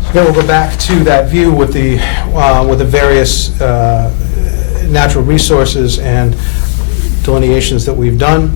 So then we'll go back to that view with the various natural resources and delineations that we've done.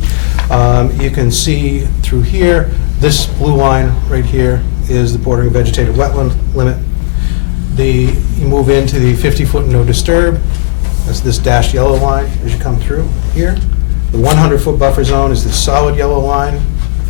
You can see through here, this blue line right here is the bordering vegetated wetland limit. You move into the 50-foot no disturb. That's this dashed yellow line as you come through here. The 100-foot buffer zone is this solid yellow line,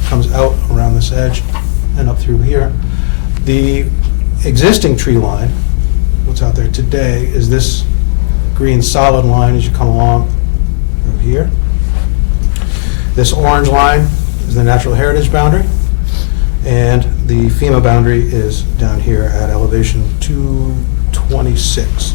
comes out around this edge and up through here. The existing tree line, what's out there today, is this green solid line as you come along through here. This orange line is the natural heritage boundary, and the FEMA boundary is down here at elevation 226.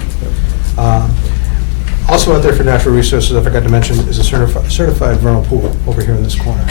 Also out there for natural resources, I forgot to mention, is a certified vernal pool over here in this corner.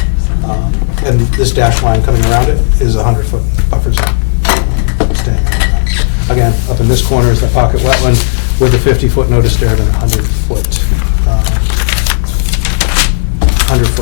And this dash line coming around it is a 100-foot buffer zone. Staying around that. Again, up in this corner is the pocket wetland with the 50-foot no disturb and 100-foot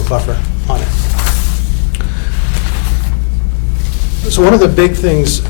buffer on it. So one of the big things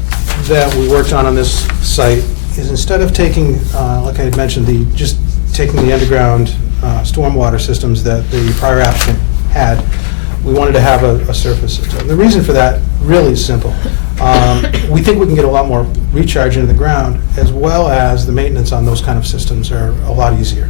that we worked on this site is, instead of taking, like I had mentioned, just taking the underground stormwater systems that the prior applicant had, we wanted to have a surface system. The reason for that really is simple. We think we can get a lot more recharge into the ground, as well as the maintenance on those kind of systems are a lot easier.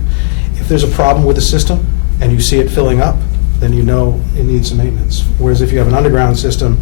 If there's a problem with the system and you see it filling up, then you know it needs some maintenance. Whereas if you have an underground system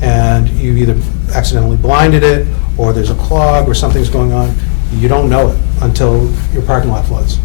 and you either accidentally blinded it, or there's a clog or something's going on, you don't know it until your parking lot floods,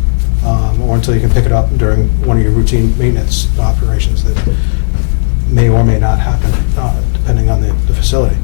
or until you can pick it up during one of your routine maintenance operations. may or may not happen, depending on the facility.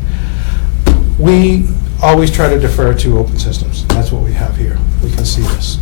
We always try to defer to open systems. That's what we have here. We can see this.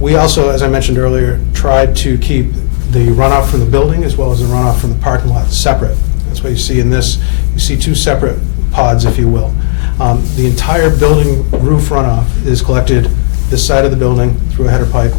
We also, as I mentioned earlier, tried to keep the runoff from the building as well as the runoff from the parking lot separate. That's what you see in this. You see two separate pods, if you will. The entire building roof runoff is collected this side of the building through a header pipe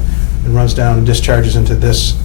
and runs down and discharges into this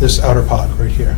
this outer pod right here.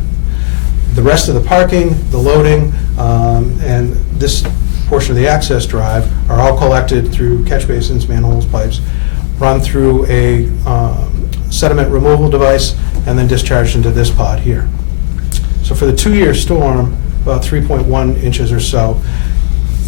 The rest of the parking, the loading, and this portion of the access drive are all collected through catch basins, manholes, pipes, run through a sediment removal device, and then discharged into this pod here. So for the 2-year storm, about 3.1 inches or so,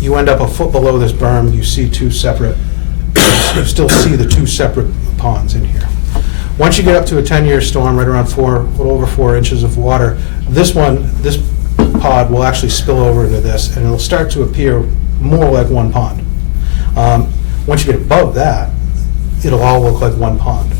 you end up a foot below this berm, you see two separate, you still see the two separate ponds in here. Once you get up to a 10-year storm, right around a little over 4 inches of water, this pod will actually spill over into this, and it'll start to appear more like one pond. Once you get above that, it'll all look like one pond.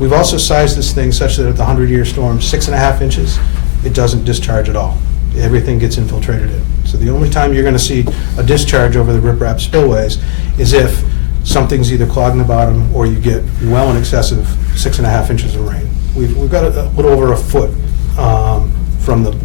We've also sized this thing such that at the 100-year storm, 6.5 inches, it doesn't discharge at all. Everything gets infiltrated in. So the only time you're going to see a discharge over the riprap spillways is if something's either clogging the bottom or you get well in excess of 6.5 inches of rain. We've got a little over a foot from the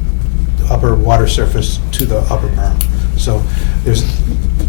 upper water surface to the upper berm. So there's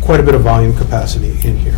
quite a bit of volume capacity in here.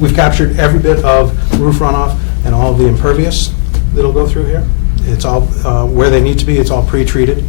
We've captured every bit of roof runoff and all of the impervious that'll go through here. It's all where they need to be. It's all pre-treated,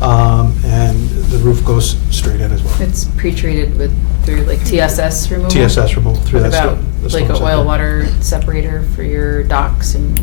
and the roof goes straight in as well. It's pre-treated through like TSS removal? TSS removal through What that about like an storm oil center. water separator for your docks and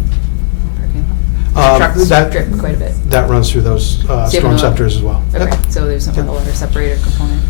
parking lot? Trucks drip quite a bit. That runs through those you have storm an oil- scepters as well. Okay, Yep. so there's an oil water separator component.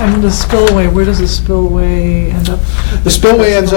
And the spillway, where does the spillway end up? The spillway ends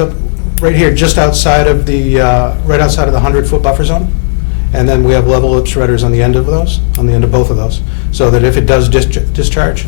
up right here, just outside of the, right outside of the 100-foot buffer zone. And then we have level up shredders on the end of those, on the end of both of those, so that if it does discharge,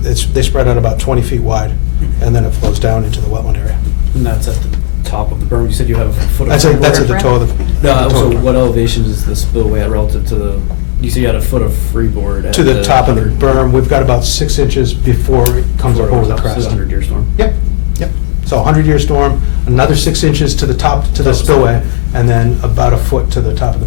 they spread out about 20 feet wide, and then it flows down into the wetland area. And that's at the top of the berm. You said you have a foot of That's at the toe of the. No, at the toe so of the- what elevation is the spillway at relative to the, you said you had a foot of freeboard at To the top of the 100 berm, we've got about 6 inches before it comes up over the crest. 100-year storm. Yep, yep. So 100-year storm, another 6 inches to the top, to the spillway, and then about a foot to the top of the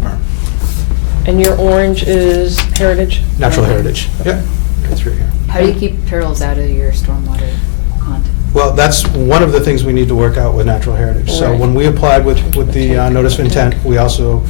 berm. And your orange is heritage? Natural heritage, yep, right through here. How do you keep turtles out of your stormwater pond? Well, that's one of the things we need to work out with Natural Heritage. So Right. when we applied with the notice of intent, we also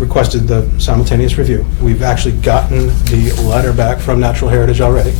requested the simultaneous review. We've actually gotten the letter back from Natural Heritage already.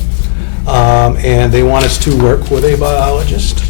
And they want us to work with a biologist.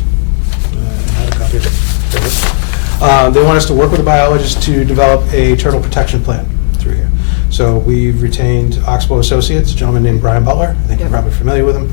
I have a copy of it. There it is. They want us to work with a biologist to develop a turtle protection plan through here. So we've retained Oxbow Associates, a gentleman named Brian Butler. I think you're probably familiar with him.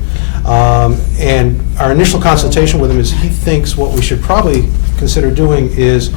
And our initial consultation with him is he thinks what we should probably consider doing is,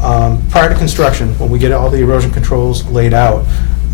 prior to construction, when we get all the erosion controls laid out,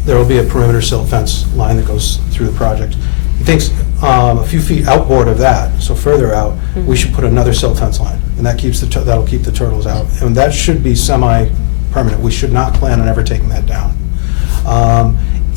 there will be a perimeter silt fence line that goes through the project. He thinks a few feet outboard of that, so further out, we should put another silt fence line, and that keeps that'll keep the turtles out. And that should be semi-permanent. We should not plan on ever taking that down.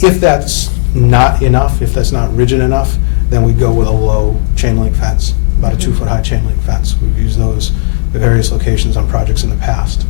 If that's not enough, if that's not rigid enough, then we go with a low chain link fence, about a 2-foot high chain link fence. We've used those at various locations on projects in the past.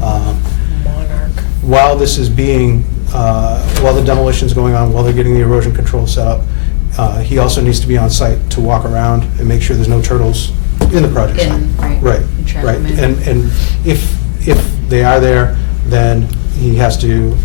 Monarch. While this is being, while the demolition's going on, while they're getting the erosion control set up, he also needs to be on site to walk around and make sure there's no turtles in the project site. Right, And trap right. them in. And if they are there, then he has to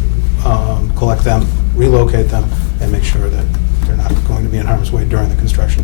collect them, relocate them, and make sure that they're not going to be in harm's way during the construction.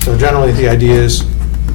So generally, the idea is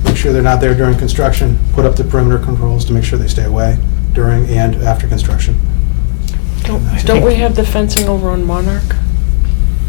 make sure they're not there during construction, put up the perimeter controls to make sure they stay away during and after construction. Don't we have the fencing over on Monarch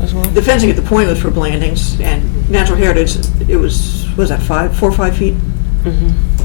as well? The fencing at the point was for blandings, and Natural Heritage, it was that 4 or 5 feet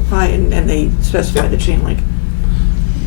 high, and they specified the chain link.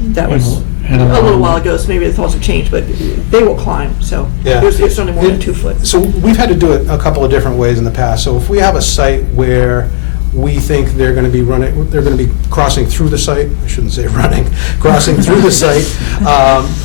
That was a little while ago, so maybe the thoughts have changed, but they will climb, so Yeah. it's only more than 2 foot. So we've had to do it a couple of different ways in the past. So if we have a site where We think they're going to be crossing through the site, I shouldn't say running, crossing through the site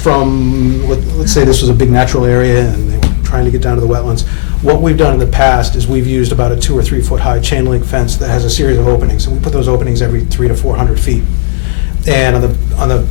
from, let's say this was a big natural area and they were trying to get down to the wetlands. What we've done in the past is we've used about a 2 or 3 foot high chain link fence that has a series of openings, and we put those openings every 300 to 400 feet. And on the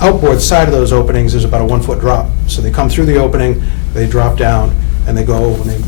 outboard side of those openings, there's about a 1 foot drop. So they come through the opening, they drop down, and they go and they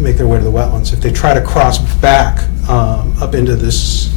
make their way to the wetlands. If they try to cross back up into this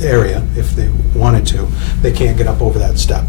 area, if they wanted to, they can't get up over that step.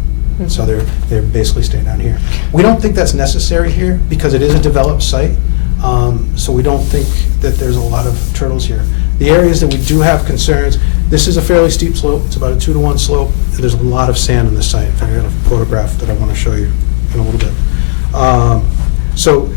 So they're basically staying down here. We don't think that's necessary here because it is a developed site. So we don't think that there's a lot of turtles here. The areas that we do have concerns, this is a fairly steep slope. It's about a 2-to-1 slope. And there's a lot of sand on this site. In fact, I got a photograph that I want to show you in a little bit. So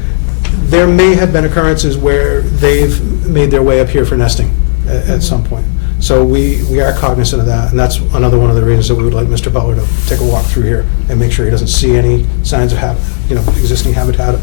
there may have been occurrences where they've made their way up here for nesting at some point. So we are cognizant of that, and that's another one of the reasons that we would like Mr. Butler to take a walk through here and make sure he doesn't see any signs of existing habitat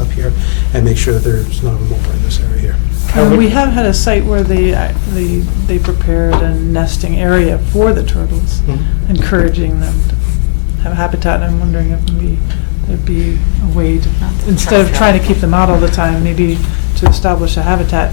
up here, and make sure that there's none of them over in this area here. We have had a site where they prepared a nesting area for the turtles, encouraging them to have habitat. I'm wondering if maybe there'd be a way to, instead of trying to keep them out all the time, maybe to establish a habitat.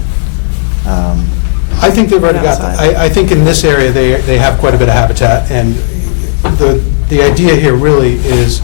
I think they've already got that. I think in this area, they have quite a bit of habitat, and the idea here really is,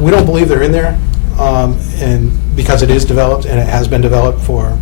we don't believe they're in there, and because it is developed, and it has been developed for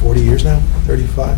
40 years now, 35?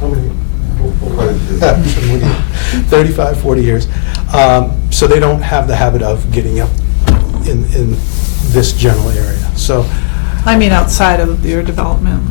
How many? 35, 40 years. So they don't have the habit of getting up in this general area. So, I mean, outside of your development,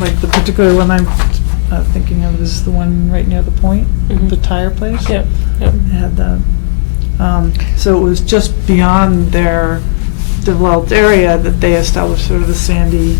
like the particular one I'm thinking of is the one right near the point, the tire place. Yep. It had the, so it was just beyond their developed area that they established sort of the sandy.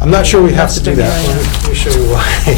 I'm not sure we have to do that. Nesting area. Let me show you why.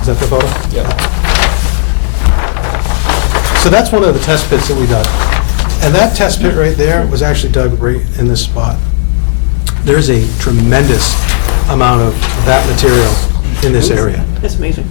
Is that the photo? Yeah. So that's one of the test pits that we dug. And that test pit right there was actually dug right in this spot. There's a tremendous amount of that material in this area. It's amazing.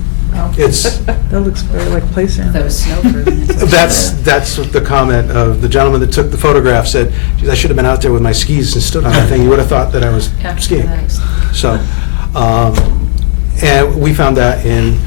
It's, That looks very like play sand. That was snow-proof. that's what the comment of the gentleman that took the photograph said, "Geez, I should have been out there with my skis and stood on that thing. You would have thought that I was skiing." Nice. So, and we found that in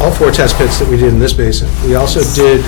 all 4 test pits that we did in this basin. We also did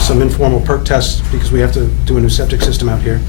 some informal perk tests because we have to do a new septic system out here.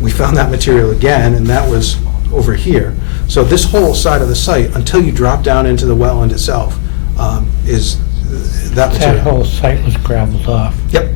We found that material again, and that was over here. So this whole side of the site, until you drop down into the wetland itself, is that material. That whole site was gravelled off. Yep.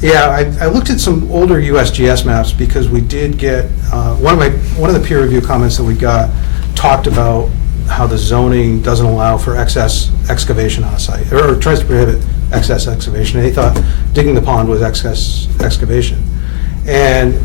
Yeah, I looked at some older USGS maps because we did get, one of the peer review comments that we got talked about how the zoning doesn't allow for excess excavation on a site, or tries to prohibit excess excavation. And they thought digging the pond was excess excavation. And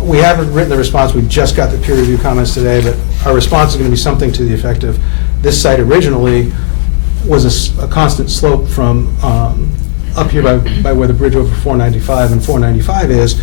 we haven't written the response, we just got the peer review comments today, but our response is going to be something to the effect of, this site originally was a constant slope from up here by where the bridge over 495 and 495 is,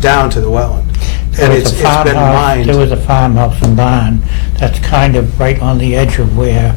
down to the wetland. And it's been mined. There was a farmhouse and barn that's kind of right on the edge of where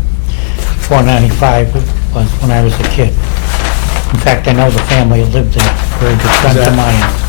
495 was when I was a kid. In fact, I know the family that lived there, very good friends of mine.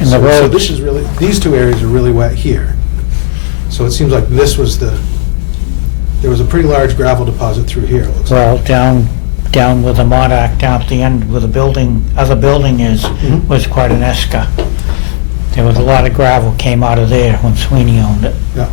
And the So road, this is really, these 2 areas are really wet here. So it seems like this was there was a pretty large gravel deposit through here, it looks like. well, down where the Modoc, down at the end where the other building is, was quite an esca. There was a lot of gravel came out of there when Sweeney owned it. Yeah.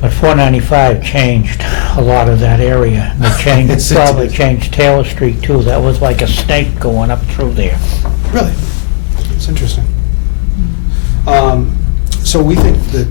But 495 changed a lot of that area. They Yes, it probably did. changed Taylor Street too. That was like a snake going up through there. Really? It's interesting. So we think that,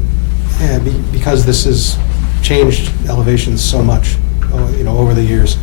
because this has changed elevations so much, over the years,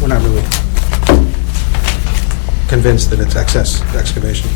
we're not really convinced that it's excess excavation.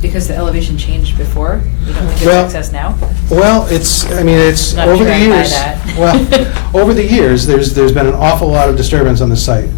Because the elevation changed before? You don't think Well- there's excess now? Well, it's Not over sure the I buy years. that. Well, over the years, there's been an awful lot of disturbance on the site.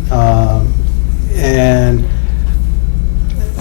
And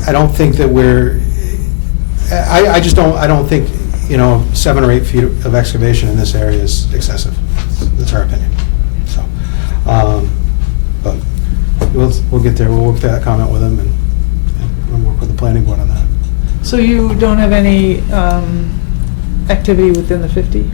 I don't think that I just don't, I don't think, 7 or 8 feet of excavation in this area is excessive. That's our opinion, so. But we'll get there, we'll work that comment with them and work with the planning board on that. So you don't have any activity within the 50?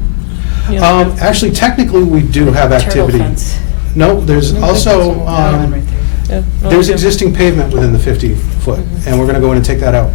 Actually, technically, we do have activity. Turtle fence. No, there's also, Island right there. Yeah, no, there's we do. existing pavement within the 50-foot, and we're gonna go in and take that out.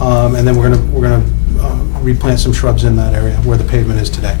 And then we're gonna replant some shrubs in that area where the pavement is today.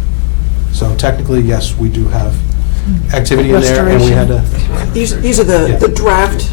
So technically, yes, we do have activity in there, and we had to, These are Yeah. the draft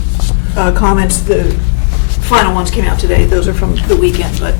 comments. The final ones came out today. Those are from the weekend, but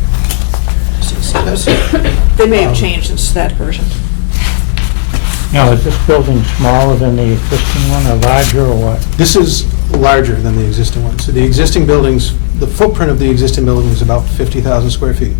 they may have changed since that version. Now, is this building smaller than the existing one, or larger, or what? this is larger than the existing one. So the existing buildings, the footprint of the existing building is about 50,000 square feet.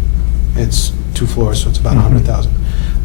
It's 2 floors, so it's about 100,000.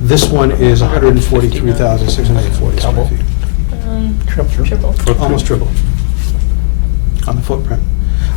This one is 143,640 square feet. Triple. Almost triple on the footprint.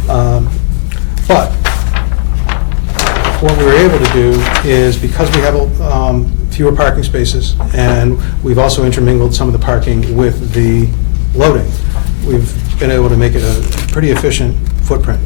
But what we were able to do is, because we have fewer parking spaces, and we've also intermingled some of the parking with the loading, we've been able to make it a pretty efficient footprint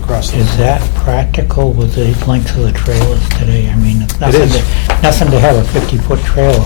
across the... Is that practical with the length of the trailers today? I mean, it's It is. nothing to have a 50-foot trailer.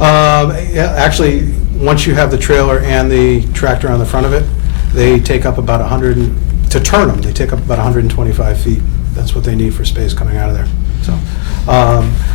Yeah, actually, once you have the trailer and the tractor on the front of it, they take up about 100, to turn them, they take up about 125 feet. That's what they need for space coming out of there. So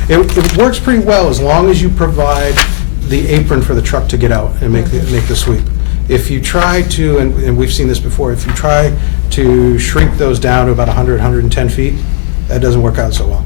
it works pretty well as long as you provide the apron for the truck to get out and make the sweep. If you try to, and we've seen this before, if you try to shrink those down to about 100, 110 feet, that doesn't work out so well.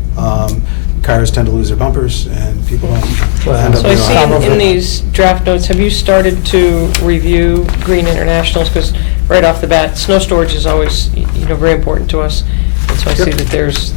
Cars tend to lose their bumpers, and people don't end up... So I see Some of in it- these draft notes, have you started to review Green Internationals? Because right off the bat, snow storage is always, very important to us. And so I see that there's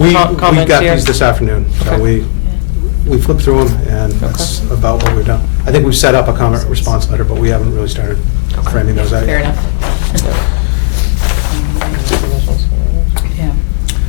We comments got here. these this afternoon, so Okay. we flipped through them, and that's about what we've done. I think we've set up a comment response letter, but we haven't really started framing those out Fair yet. enough. Yeah.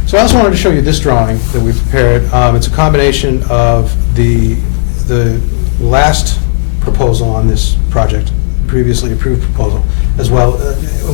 So I also wanted to show you this drawing that we prepared. It's a combination of the last proposal on this project, previously approved proposal, as well,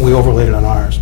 we overlaid it on ours.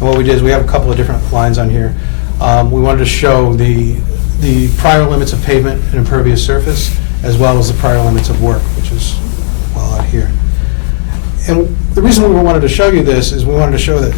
And what we did is, we have a couple of different lines on here. We wanted to show the prior limits of pavement and impervious surface, as well as the prior limits of work, which is well out here. And the reason we wanted to show you this is we wanted to show that,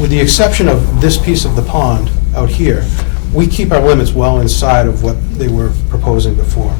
with the exception of this piece of the pond out here, we keep our limits well inside of what they were proposing before.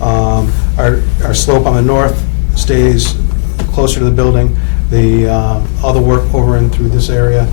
Our slope on the north stays closer to the building. The other work over and through this area,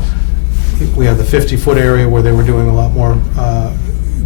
we have the 50-foot area where they were doing a lot more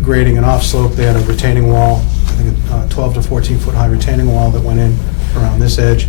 grading and off-slope. They had a retaining wall, I think a 12 to 14-foot high retaining wall that went in around this edge.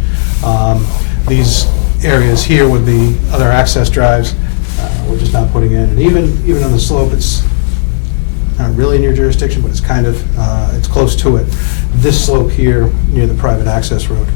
These areas here with the other access drives, we're just not putting in. And even on the slope, it's not really in your jurisdiction, but it's kind of, it's close to it. This slope here near the private access road,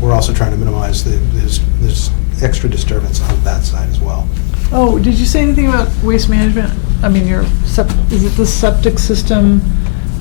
we're also trying to minimize this extra disturbance on that side as well. Oh, did you say anything about waste management? I mean, is it the septic system,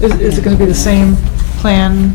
is it going to be the same plan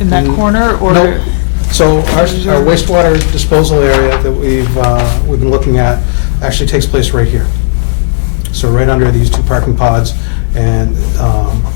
in that corner, or? No. So our wastewater disposal area that we've been looking at actually takes place right here. So right under these 2 parking pods and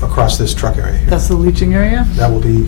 across this truck area here. That's the leaching area? That will be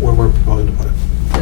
where we're proposing to put it.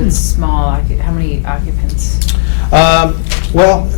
It's small, how many occupants? Well,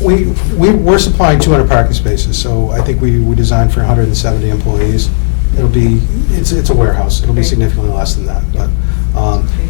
we're supplying 200 parking spaces, so I think we designed for 170 employees. It's a warehouse. It'll be Great. significantly less than that. But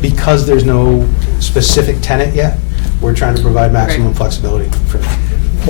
because there's no specific tenant yet, we're trying to provide maximum Great. flexibility for.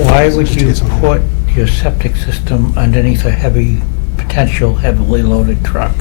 Why would just to you get something. put your septic system underneath a potential heavily loaded truck?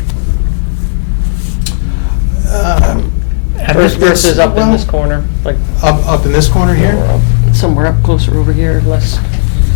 Versus up in this corner, like Up in this corner here? somewhere up closer over here, less.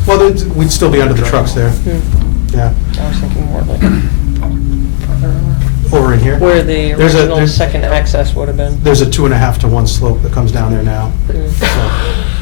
Well, we'd still be under the trucks there. Yeah. I was thinking more like Over in here? where the There's a- original there's- second access would have been. There's a 2.5 to 1 slope that comes down there now. So,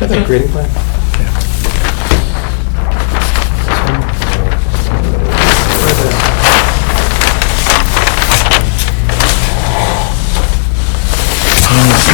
that's a grading plan.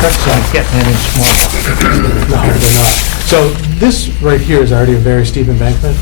Bricks aren't getting any smaller. No, they're not. So this right here is already a very steep embankment,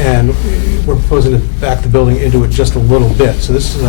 and we're proposing to back the building into it just a little bit. So this is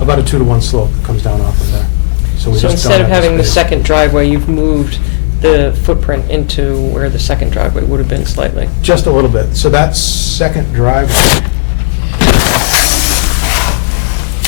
about a 2-to-1 slope that comes down off of there. We So just instead don't of have having the space. second driveway, you've moved the footprint into where the second driveway would have been slightly. Just a little bit. So that second driveway.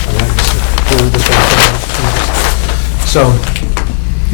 I might just pull this back. So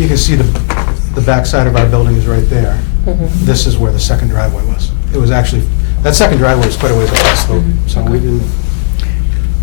you can see the back side of our building is right there. This is where the second driveway was. It was actually, that second driveway was quite a ways up the slope, so we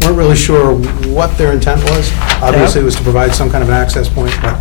weren't really sure what their intent was. Obviously, it was to provide some kind of an access point, but,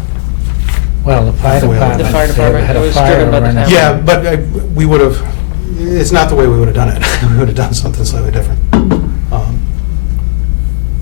Well, the fire The department. The fire they department had a was fire driven by the and- town. yeah, but we would have, it's not the way we would have done it. We would have done something slightly different.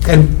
And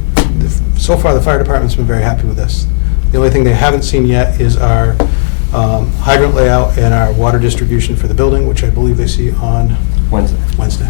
so far, the fire department's been very happy with this. The only thing they haven't seen yet is our hydrant layout and our water distribution for the building, which I believe they see on Wednesday.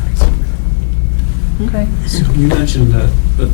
Okay. So you mentioned that the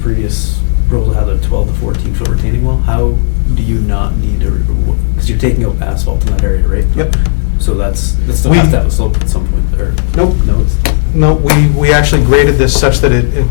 previous proposal had a 12 to 14 foot retaining wall. How do you not need a, because you're taking out asphalt in that area, right? Yep. So that still We- has to have a slope at some point there. Nope. No, it's, No, we actually graded this such that it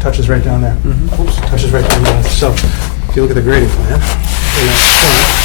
touches right down there. Oops, touches right down there. So if you look at the grading plan, in that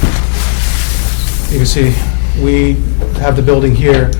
point, you can see we have the building here.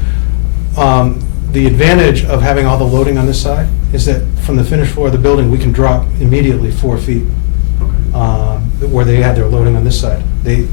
The advantage of having all the loading on this side is that from the finished floor of the building, we can drop immediately 4 feet where they had their loading on this side.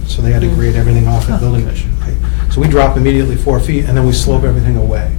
So they had to grade everything off at building height. So we drop immediately 4 feet, and then we slope everything away.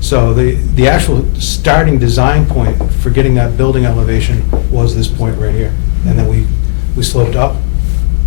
So the actual starting design point for getting that building elevation was this point right here. And then we sloped up,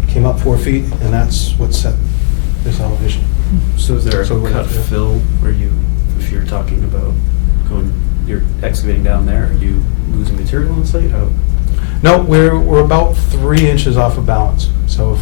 came up 4 feet, and that's what set this elevation. so is there a So we're cut not- fill where you, if you're talking about you're excavating down there, are you losing material on the site? How? No, we're about 3 inches off of balance. So,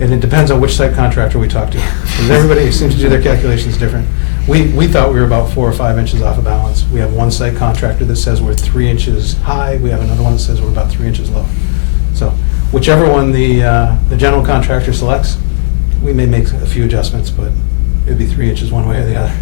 and it depends on which site contractor we talk to. Because everybody seems to do their calculations different. We thought we were about 4 or 5 inches off of balance. We have one site contractor that says we're 3 inches high. We have another one that says we're about 3 inches low. So whichever one the general contractor selects, we may make a few adjustments, but it'd be 3 inches one way or the other.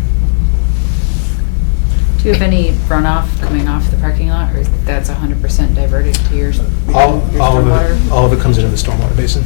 Do you have any runoff coming off the parking lot, or that's 100% diverted to your All stormwater? of it comes into the stormwater basin.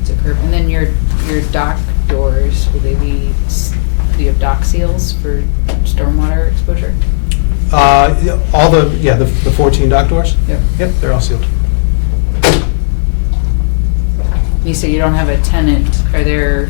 It's a curb. And then your dock doors, will they be, do you have dock seals for stormwater exposure? All the 14 dock doors? Yep. Yep, they're all sealed. You say you don't have a tenant, are there,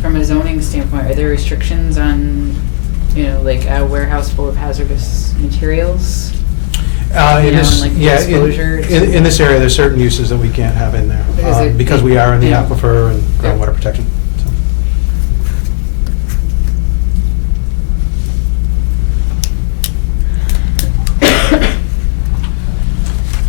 from a zoning standpoint, are there restrictions on, like a warehouse full of hazardous materials? In this, and, like, yeah, exposure in this area, there's certain uses that we can't have in there, because we are in the Yeah. aquifer and Yeah. groundwater protection. so.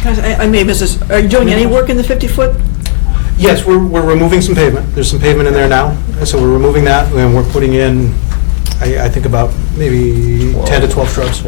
Guys, I may have missed this. Are you doing any work in the 50-foot? Yes, we're removing some pavement. There's some pavement in there now, so we're removing that, and we're putting in, I think about maybe 10 to 12 shrubs,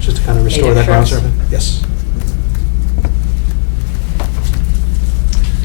just to kind of restore Native that ground shrubs? surface. Yes.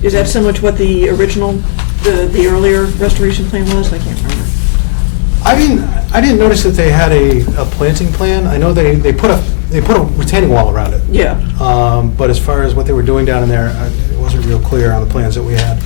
Is that similar to what the original, the earlier restoration plan was? I can't remember. I didn't notice that they had a planting plan. I know they put a retaining wall around it. Yeah. But as far as what they were doing down in there, it wasn't real clear on the plans that we had.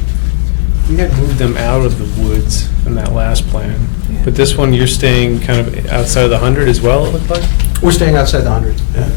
We had moved them out of the woods in that last plan, but this one, you're staying kind of outside of the 100 as well, it looked like? We're staying outside the 100, yeah.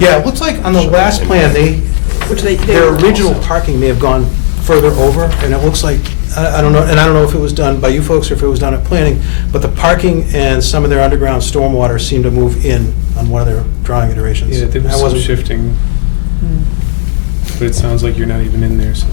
Yeah, it looks like on the last plan, their original parking may have gone further over, and it looks like, I don't know, and I don't know if it was done by you folks or if it was done at planning, but the parking and some of their underground stormwater seemed to move in on one of their drawing iterations. Yeah, there was I some wasn't- shifting, but it sounds like you're not even in there, so.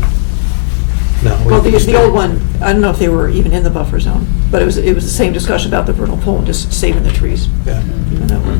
No. Well, the old one, I don't know if they were even in the buffer zone, but it was the same discussion about the vernal pool and just saving the trees. Yeah. Even though we're-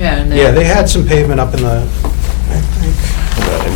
Yeah, and Yeah, then, they had some pavement up in the, I think,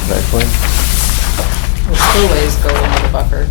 the spillways go into the buffer.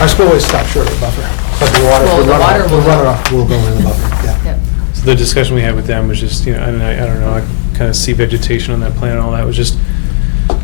our spillways stopped short of the buffer. But the water, Well, the water will the runoff will go in the buffer, yeah. Yep. So the discussion we had with them was just, I don't know, I kind of see vegetation on that plan and all that, was just,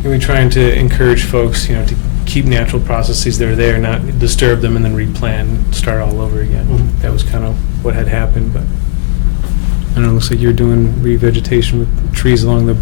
we trying to encourage folks, to keep natural processes that are there, not disturb them and then replant, start all over again. Mhm. That was kind of what had happened, but, I don't know, it looks like you're doing revegetation with trees along the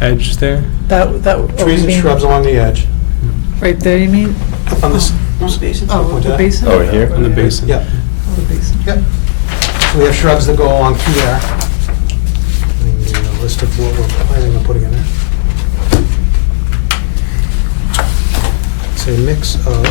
edge there? Trees and shrubs along the edge. Right there, you mean? On this, On the basin. Oh, point to the that. basin? Over here? On the basin? yeah, Oh, the basin. yep. So we have shrubs that go along through there. And a list of what we're planning on putting in there. It's a mix of,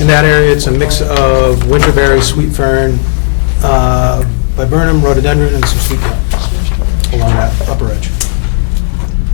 in that area, it's a mix of winterberry, sweet fern, viburnum, rhododendron, and some sweet gum along that upper edge.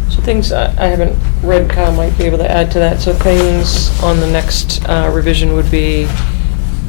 So things I haven't read, Kyle might be able to add to that. So things on the next revision would be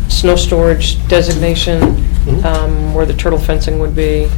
snow storage designation, Mhm. where the turtle fencing would be,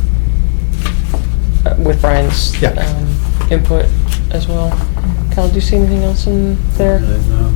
with Brian's Yeah. input as well. Kyle, do you see anything else in there? No.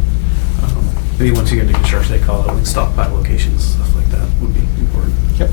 Maybe once you get into construction, they call it like stockpile locations, stuff like that would be important. Yep.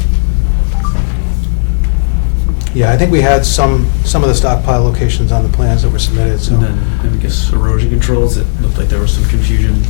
Yeah, I think we had some of the stockpile locations on the plans that were submitted, so. And then, I guess erosion controls, it looked like there was some confusion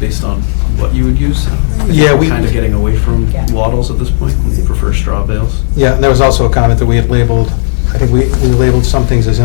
based on what you would use. Yeah, we- Kind of getting away from Yeah. wattles at this point, we prefer straw bales. Yeah, and there was also a comment that we had labeled, I think we labeled some things as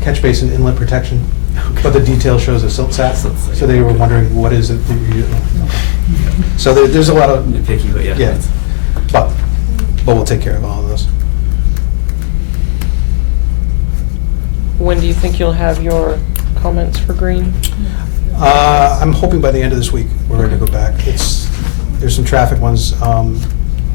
catch basin inlet protection, but the detail shows a silt sat, so they were wondering, what is it that you're using? So there's a lot of, Nitpicky, but yeah. yeah, but we'll take care of all of those. When do you think you'll have your comments for green? I'm hoping by the end of this week, we're ready to go back. There's some traffic ones.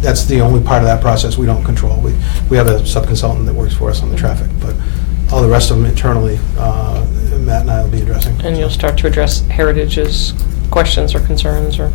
That's the only part of that process we don't control. We have a sub-consultant that works for us on the traffic, but all the rest of them internally, Matt and I will be addressing. And you'll start to address Heritage's questions or concerns or?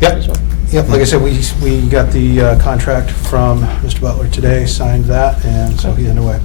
Yep, yep, like I said, we got the contract from Mr. Butler today, signed that, and so he's underway.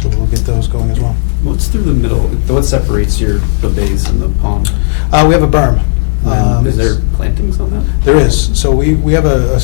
So we'll get those going as well. What's through the middle, what separates the bays and the pond? We have a berm. Is there plantings on that? There is. So we have a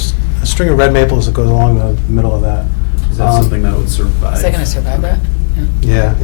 string of red maples that goes along the middle of that. Is that something that would survive? Is that gonna survive that? Yeah,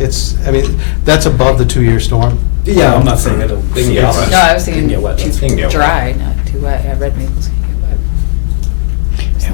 that's above the 2-year storm. Yeah, I'm not saying it'll. They can get wet. No, I was They can thinking get wet, that's- They can too get wet. dry, not too wet. Yeah, red maples can get wet.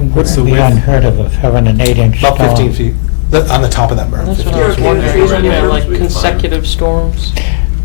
It What's the wouldn't be width? unheard of having an 8-inch storm. About 15 feet, on the top of that berm. That's what 15 I was feet. wondering, Yeah, like consecutive storms.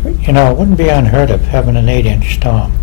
It wouldn't be unheard of having an 8-inch storm.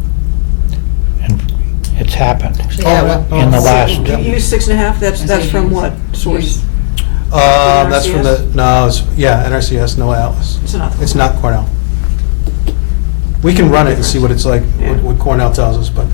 And it's happened. Actually, yeah, Oh, In the yeah. last, You use 6.5, that's from what source? That's from NRCS, NOAA Atlas. It's not Cornell. We can run it and see what it's like, what Cornell tells us, but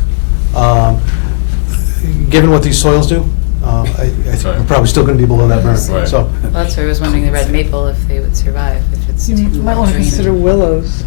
given what these soils do, I think we're probably still going to be below that berm. Right. So, Well, that's why I was wondering the red maple, if they would survive, if it's too You might want to draining. consider willows.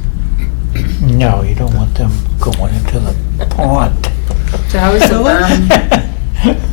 no, you don't want them going into the pond. So how is the berm?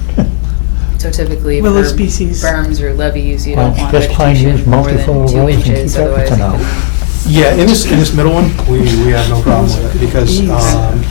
So typically Willow for species. berms or levees, you Well, don't want just plain use vegetation more multiple than 2 rows and inches, keep otherwise everything it out. can. yeah, in this middle one, we have no problem with it, because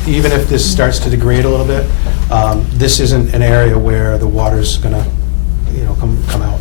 even if this starts to degrade a little bit, this isn't an area where the water's going to, come out.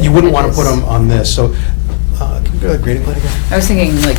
You wouldn't want to put them on this, so, can you go to the grading plan again? I was thinking like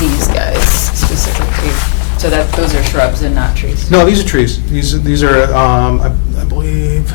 these guys specifically, so that those are shrubs and not trees. No, these are trees. These are, I believe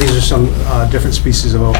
these are some different species of oak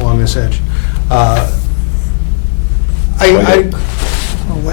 along this edge. I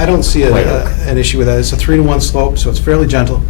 don't see an issue with that. It's a 3-to-1 slope, so it's fairly gentle.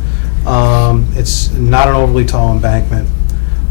It's not an overly tall embankment.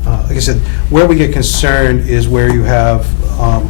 Like I said, where we get concerned is where you have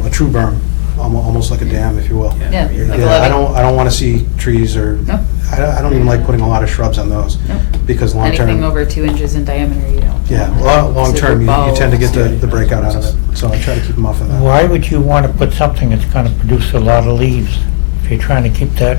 a true berm, almost like a dam, if you will. Yeah, like a Yeah, I levee. don't want to see trees or, No. I don't even like putting a lot of shrubs on those, No. because long-term. Anything over 2 inches in diameter, you don't. Yeah, want long-term, you super tend to get bulbs. the breakout out of it, so I try to keep them off of that. Why would you want to put something that's going to produce a lot of leaves if you're trying to keep that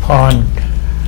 pond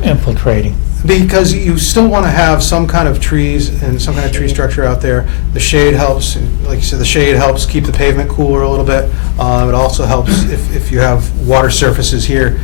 infiltrating? Because you still want to have some kind of trees and some kind of tree structure out there. The shade helps, like you said, the shade helps keep the pavement cooler a little bit. It also helps if you have water surfaces here,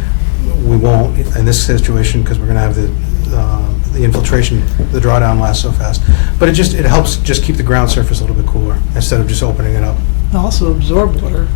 we won't in this situation because we're going to have the infiltration, the drawdown lasts so fast. But it helps just keep the ground surface a little bit cooler instead of just opening it up. Also absorb water.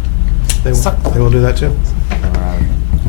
They will do that too.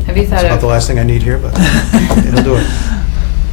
Have you It's thought about the of, last thing I need here, but it'll do it.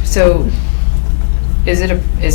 so, is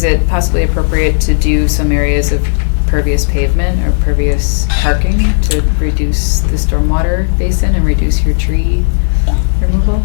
it possibly appropriate to do some areas of pervious pavement or pervious parking to reduce the stormwater basin and reduce your tree removal?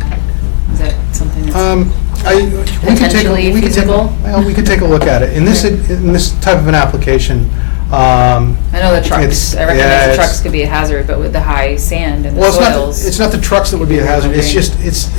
Is that something that's potentially feasible? Well, we could take a look at it. In this type of an application, I know the trucks, it's- I recognize yeah, the it's- trucks could be a hazard, but with the high sand and the well, soils. it's not the trucks that would be a hazard, it's just, it's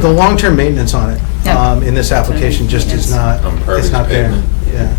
the long-term maintenance on it Yeah. in this application just is not, On it's pervious not there. pavement. Yeah.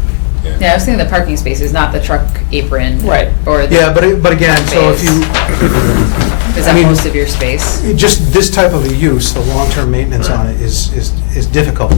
Yeah, I was thinking the parking spaces, not the truck apron. Right. Or the. Yeah, but again, so if you, Is I that mean, most of your space? just this type of a use, the long-term maintenance on it is difficult.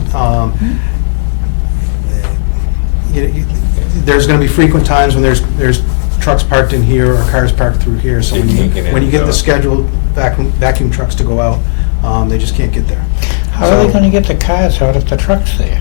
There's going to be frequent times when there's trucks parked in here or cars parked through here, so You can't get in when you and get go. the scheduled vacuum trucks to go out, they just can't get there. How are they So- gonna get the cars out if the truck's there?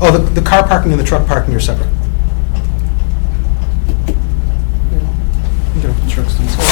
Oh, the car parking and the truck parking are separate.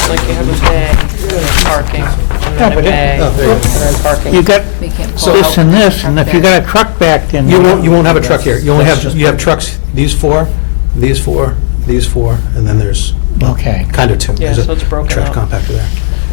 Like you have a bay, parking, and then a but it- bay, oh, there you go. and then parking. You got We can't pull So- out this and this, and if you truck got a truck backed in. You won't have a truck here. You only That's have, just- you have trucks, these four, these four, and then there's Okay. kind of two. Yeah, There's so it's broken a trash up. compactor there.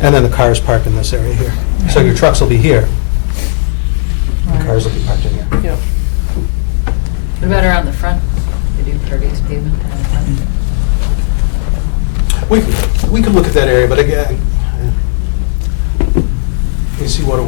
And then the cars parked in this area here. So your trucks will be here. The cars will be parked in here. Yep. What about around the front? They do pervious pavement around the front? We could look at that area, but again, you see what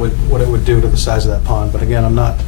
it would do to the size of that pond. But again, I'm not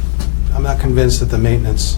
convinced that the maintenance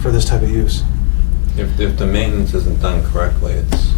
for this type of use. If the maintenance isn't done correctly, it's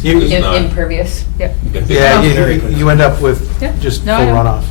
You- It's not- Impervious, yep. it'd be Yeah, very you quick. end up with Yeah. just No, full I know. runoff.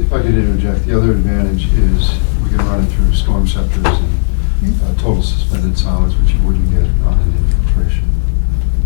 If I could interject, the other advantage is we can run it through storm scepters and total suspended solids, which you wouldn't get on an infiltration.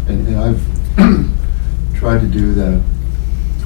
And I've tried to do that.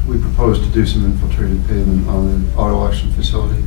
We proposed to do some infiltrated pavement on an auto auction facility,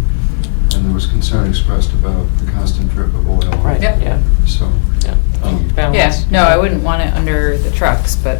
and there was concern expressed about the constant drip of oil. Right, Yep. yeah, So, yeah. Yeah, Balance. no, I wouldn't want it under the trucks, but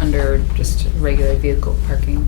under just regular vehicle parking.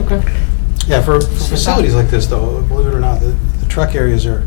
Okay. Yeah, for facilities like this, though, believe it or not, the truck areas are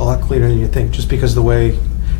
a lot cleaner than you think, just because the way,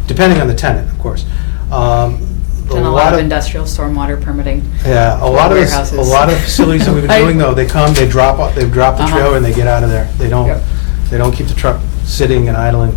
depending on the tenant, of course. Done a lot of industrial stormwater permitting. Yeah, a lot warehouses. of facilities that we've been doing, though, they come, they drop the Uh-huh. trailer and they get out of there. They Yep. don't keep the truck sitting and idling.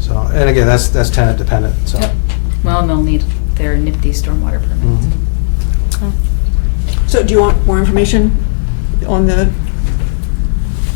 So, and again, that's tenant dependent, so. Yep. Well, and they'll need their nifty stormwater permits. Mhm. So do you want more information on the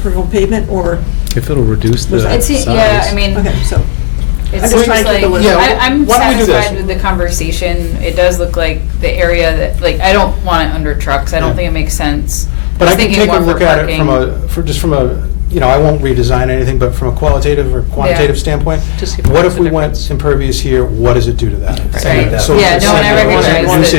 permeable pavement, or, If it'll reduce the Was that- size. Yeah, I mean, okay, so, it I'm just seems trying to keep the like, list. Yeah, I'm why don't we do this? satisfied with the conversation. It does look like the area that, like, I don't want it under trucks. I don't Yeah. think it makes sense. But I was can thinking take a more for look at it parking. just from a, I won't redesign anything, but from a qualitative or quantitative Yeah. standpoint, To see if it what makes if a we went difference. impervious here, what does it do to that? Right. So Yeah, no, and I we recognize reduce the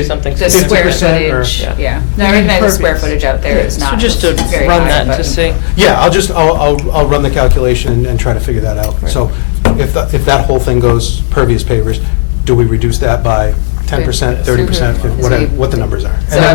it something the square 50% or- footage, Yeah. yeah. No, I recognize the square footage out there is So not just to very run high, that but- to see. Yeah, I'll run the calculation and try to figure that out. Right. So if that whole thing goes pervious pavers, do we reduce that by 10%, 30%, Mhm. whatever, what the numbers are? So- And then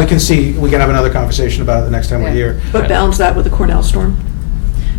we can have another conversation about it the next time we're Yeah. here. but balance that with the Cornell storm?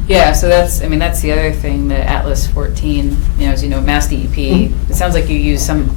Yeah, so that's the other thing, the Atlas 14, as you know, Mass DEP, it sounds like you use some,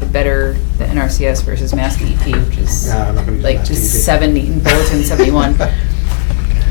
a better, the NRCS versus Mass DEP, which is Nah, I'm not gonna use like Mass just DEP. 70, Bulletin 71.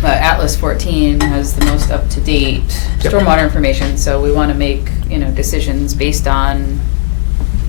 But Atlas 14 has the most up-to-date Yep. stormwater information, so we want to make, decisions based on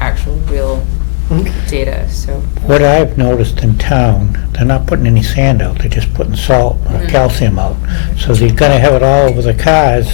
actual, real Mhm. data, so. What I've noticed in town, they're not putting any sand out, they're just putting salt or Mhm. calcium out. So you're gonna have it all over the cars,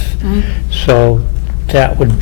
so that would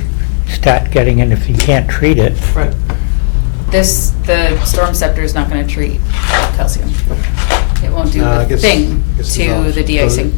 start getting in if you can't treat it. Right. The storm scepter is not going to treat calcium. It won't do No, a it gets- thing gets to dissolved. the de-icing.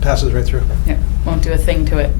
Passes right through. Yeah, won't do a thing to it.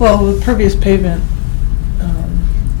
Well, with pervious pavement,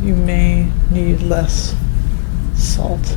you may need less salt.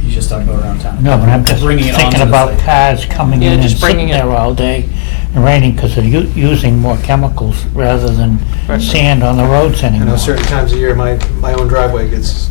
You just talking about around town? No, but I'm just Bringing it thinking onto the about site. cars coming Yeah, in and just bringing sitting it. there all day and raining because they're using more chemicals rather than Right. sand on the roads I anymore. know certain times of year, my own driveway gets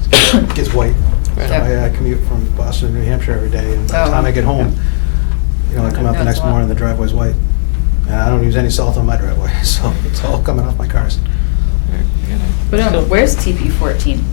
white. So Yep. I commute from Boston to New Hampshire every day, and by the Oh. time I get home, I come out the Yeah, next it's a lot. morning, the driveway's white. And I don't use any salt on my driveway, so it's all coming off my cars. But So- where's TP 14?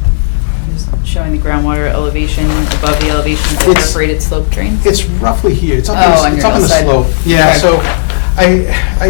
Just showing the groundwater elevation above the elevation of the It's- perforated slope drains? It's roughly here, it's up, Oh, on it's your up on the side. slope. Yeah, Okay. so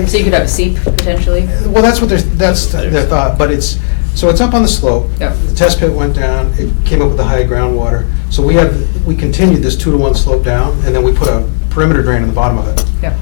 So you could have a seep potentially? well, that's what that's their thought, but it's up on the slope. Yep. The test pit went down, it came up with the high groundwater. So we continued this 2-to-1 slope down, and then we put a perimeter drain on the bottom of it. Yep.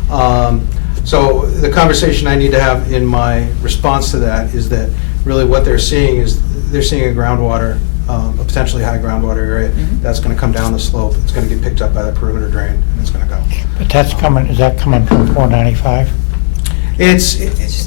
So the conversation I need to have in my response to that is that really what they're seeing is, they're seeing a groundwater, a potentially high groundwater area Mhm. that's gonna come down the slope, it's gonna get picked up by the perimeter drain, and it's gonna go. But that's coming, is that coming from 495? It's,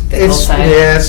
the hillside? yeah,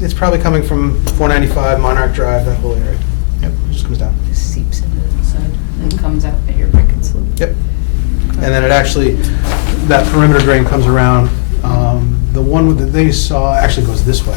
it's probably coming from 495, Monarch Drive, that whole area. Yep, it just comes down. Just seeps into the side and comes out at your brick and slope. Yep. And then it actually, that perimeter drain comes around, the one that they saw actually goes this way,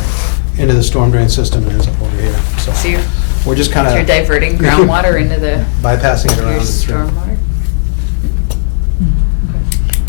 into the storm drain system and ends up over here. So So you're we're just kind you're of diverting groundwater into the, bypassing it your around. and through. stormwater?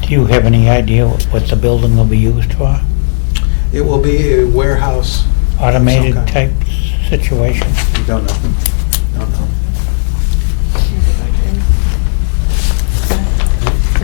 Do you have any idea what the building will be used for? It will be a warehouse. Automated Some type situation? We don't know. Don't know.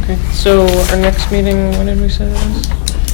Okay, so our next meeting, when did we say that was?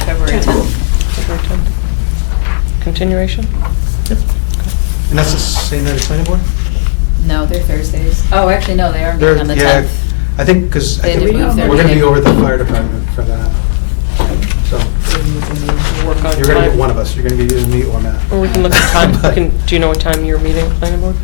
February 10th. February 10th? Continuation? And that's the same night as planning board? No, they're Thursdays. Oh, actually, no, they are They're- meeting on the yeah, 10th. I think, because They had to move their we're going to be meeting. over at the fire department for that. So Work on you're going to get time. one of us. You're going to be either me or Matt. Or we can look at time. Do you know what time you're meeting, planning board?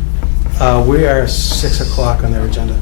We are 6 o'clock on their agenda.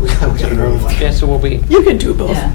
We got an early one. Yeah, so we'll be. You can do both. Yeah.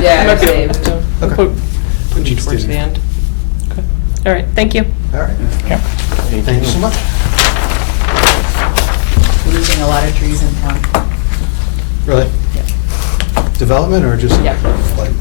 Yeah, I might be would able say- to. We'll Okay. put you towards the end. Okay. All right, thank you. All right. Yep. Thank you so much. Losing a lot of trees in town. Really? Yeah. Development or just Yeah. like,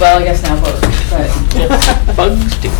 Well, I guess now both, but Bugs do.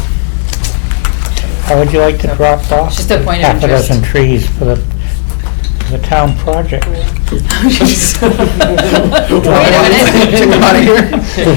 How would you like to drop off? Just a point of half a interest. dozen trees for the town project? Wait a Take them out of minute. here?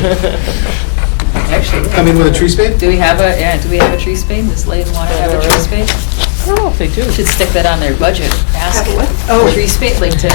Actually, Come in with a tree spade? do we have a tree spade? Does Lane want to have a tree spade? I don't know if they do. Should stick that on their budget. Ask Have what? Oh, tree spade, like to.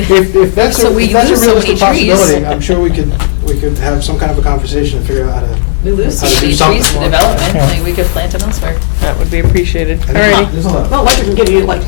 If that's So we if that's a lose so many realistic trees. possibility, I'm sure we could have some kind of a conversation and figure out how to. We lose so how to do many something trees to more. development, Yeah. like we could plant them elsewhere. That would be appreciated. And All righty. There's a lot. Well, electric can give you like.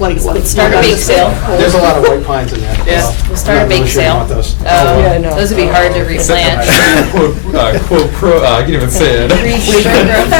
Start a bake sale. There's a lot of white pines in there. Yeah. We'll start a I'm not really bake sure you sale. want those. Yeah, I know. Those would be hard to replant. Quote pro, I can't even say it. Trees sugar growth.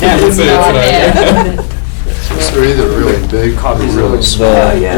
Can't even say it Oh, tonight. man. So they're either really big or really small. Yeah. Yeah.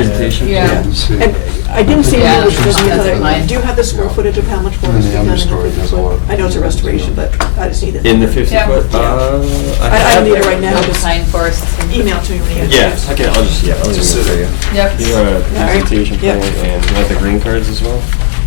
You see. And I didn't see Yeah, any of this, that's mine. do you have the square footage of how much work And is the being done in the understory, 50 there's a lot. foot? I know it's a restoration, but I just need it. In the 50 Yeah. foot? I don't need it right now, No just pine forests. email to me when you get a Yeah, chance. okay, I'll just Just email it to sit. you. Yep. You got a right. presentation Yep. plan and you have the green cards as well?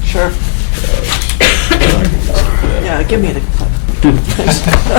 Sure. Yeah, give me the,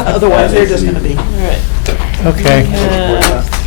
otherwise they're just gonna be. All right. Okay,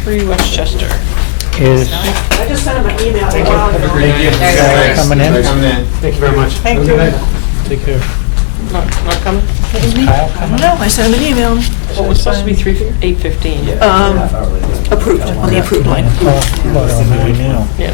3 Westchester. is, I just sent him an email a while ago. Guy coming in? Thank you very much. Thank Have a good you. night. Take care. Not coming? Kyle I coming don't know, I sent him an email. Well, it was supposed to be 8:15. Approved, on the approved line. What are we now? Yeah.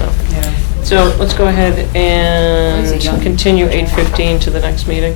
So let's go ahead and continue 8:15 to the next meeting.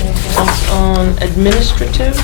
Anything else on administrative?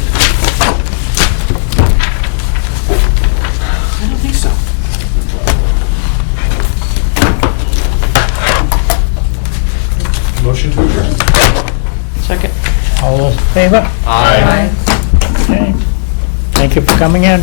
I don't think so. Motion to adjourn. Second. All those in favor? Aye. Okay. Thank you for coming in.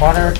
Water.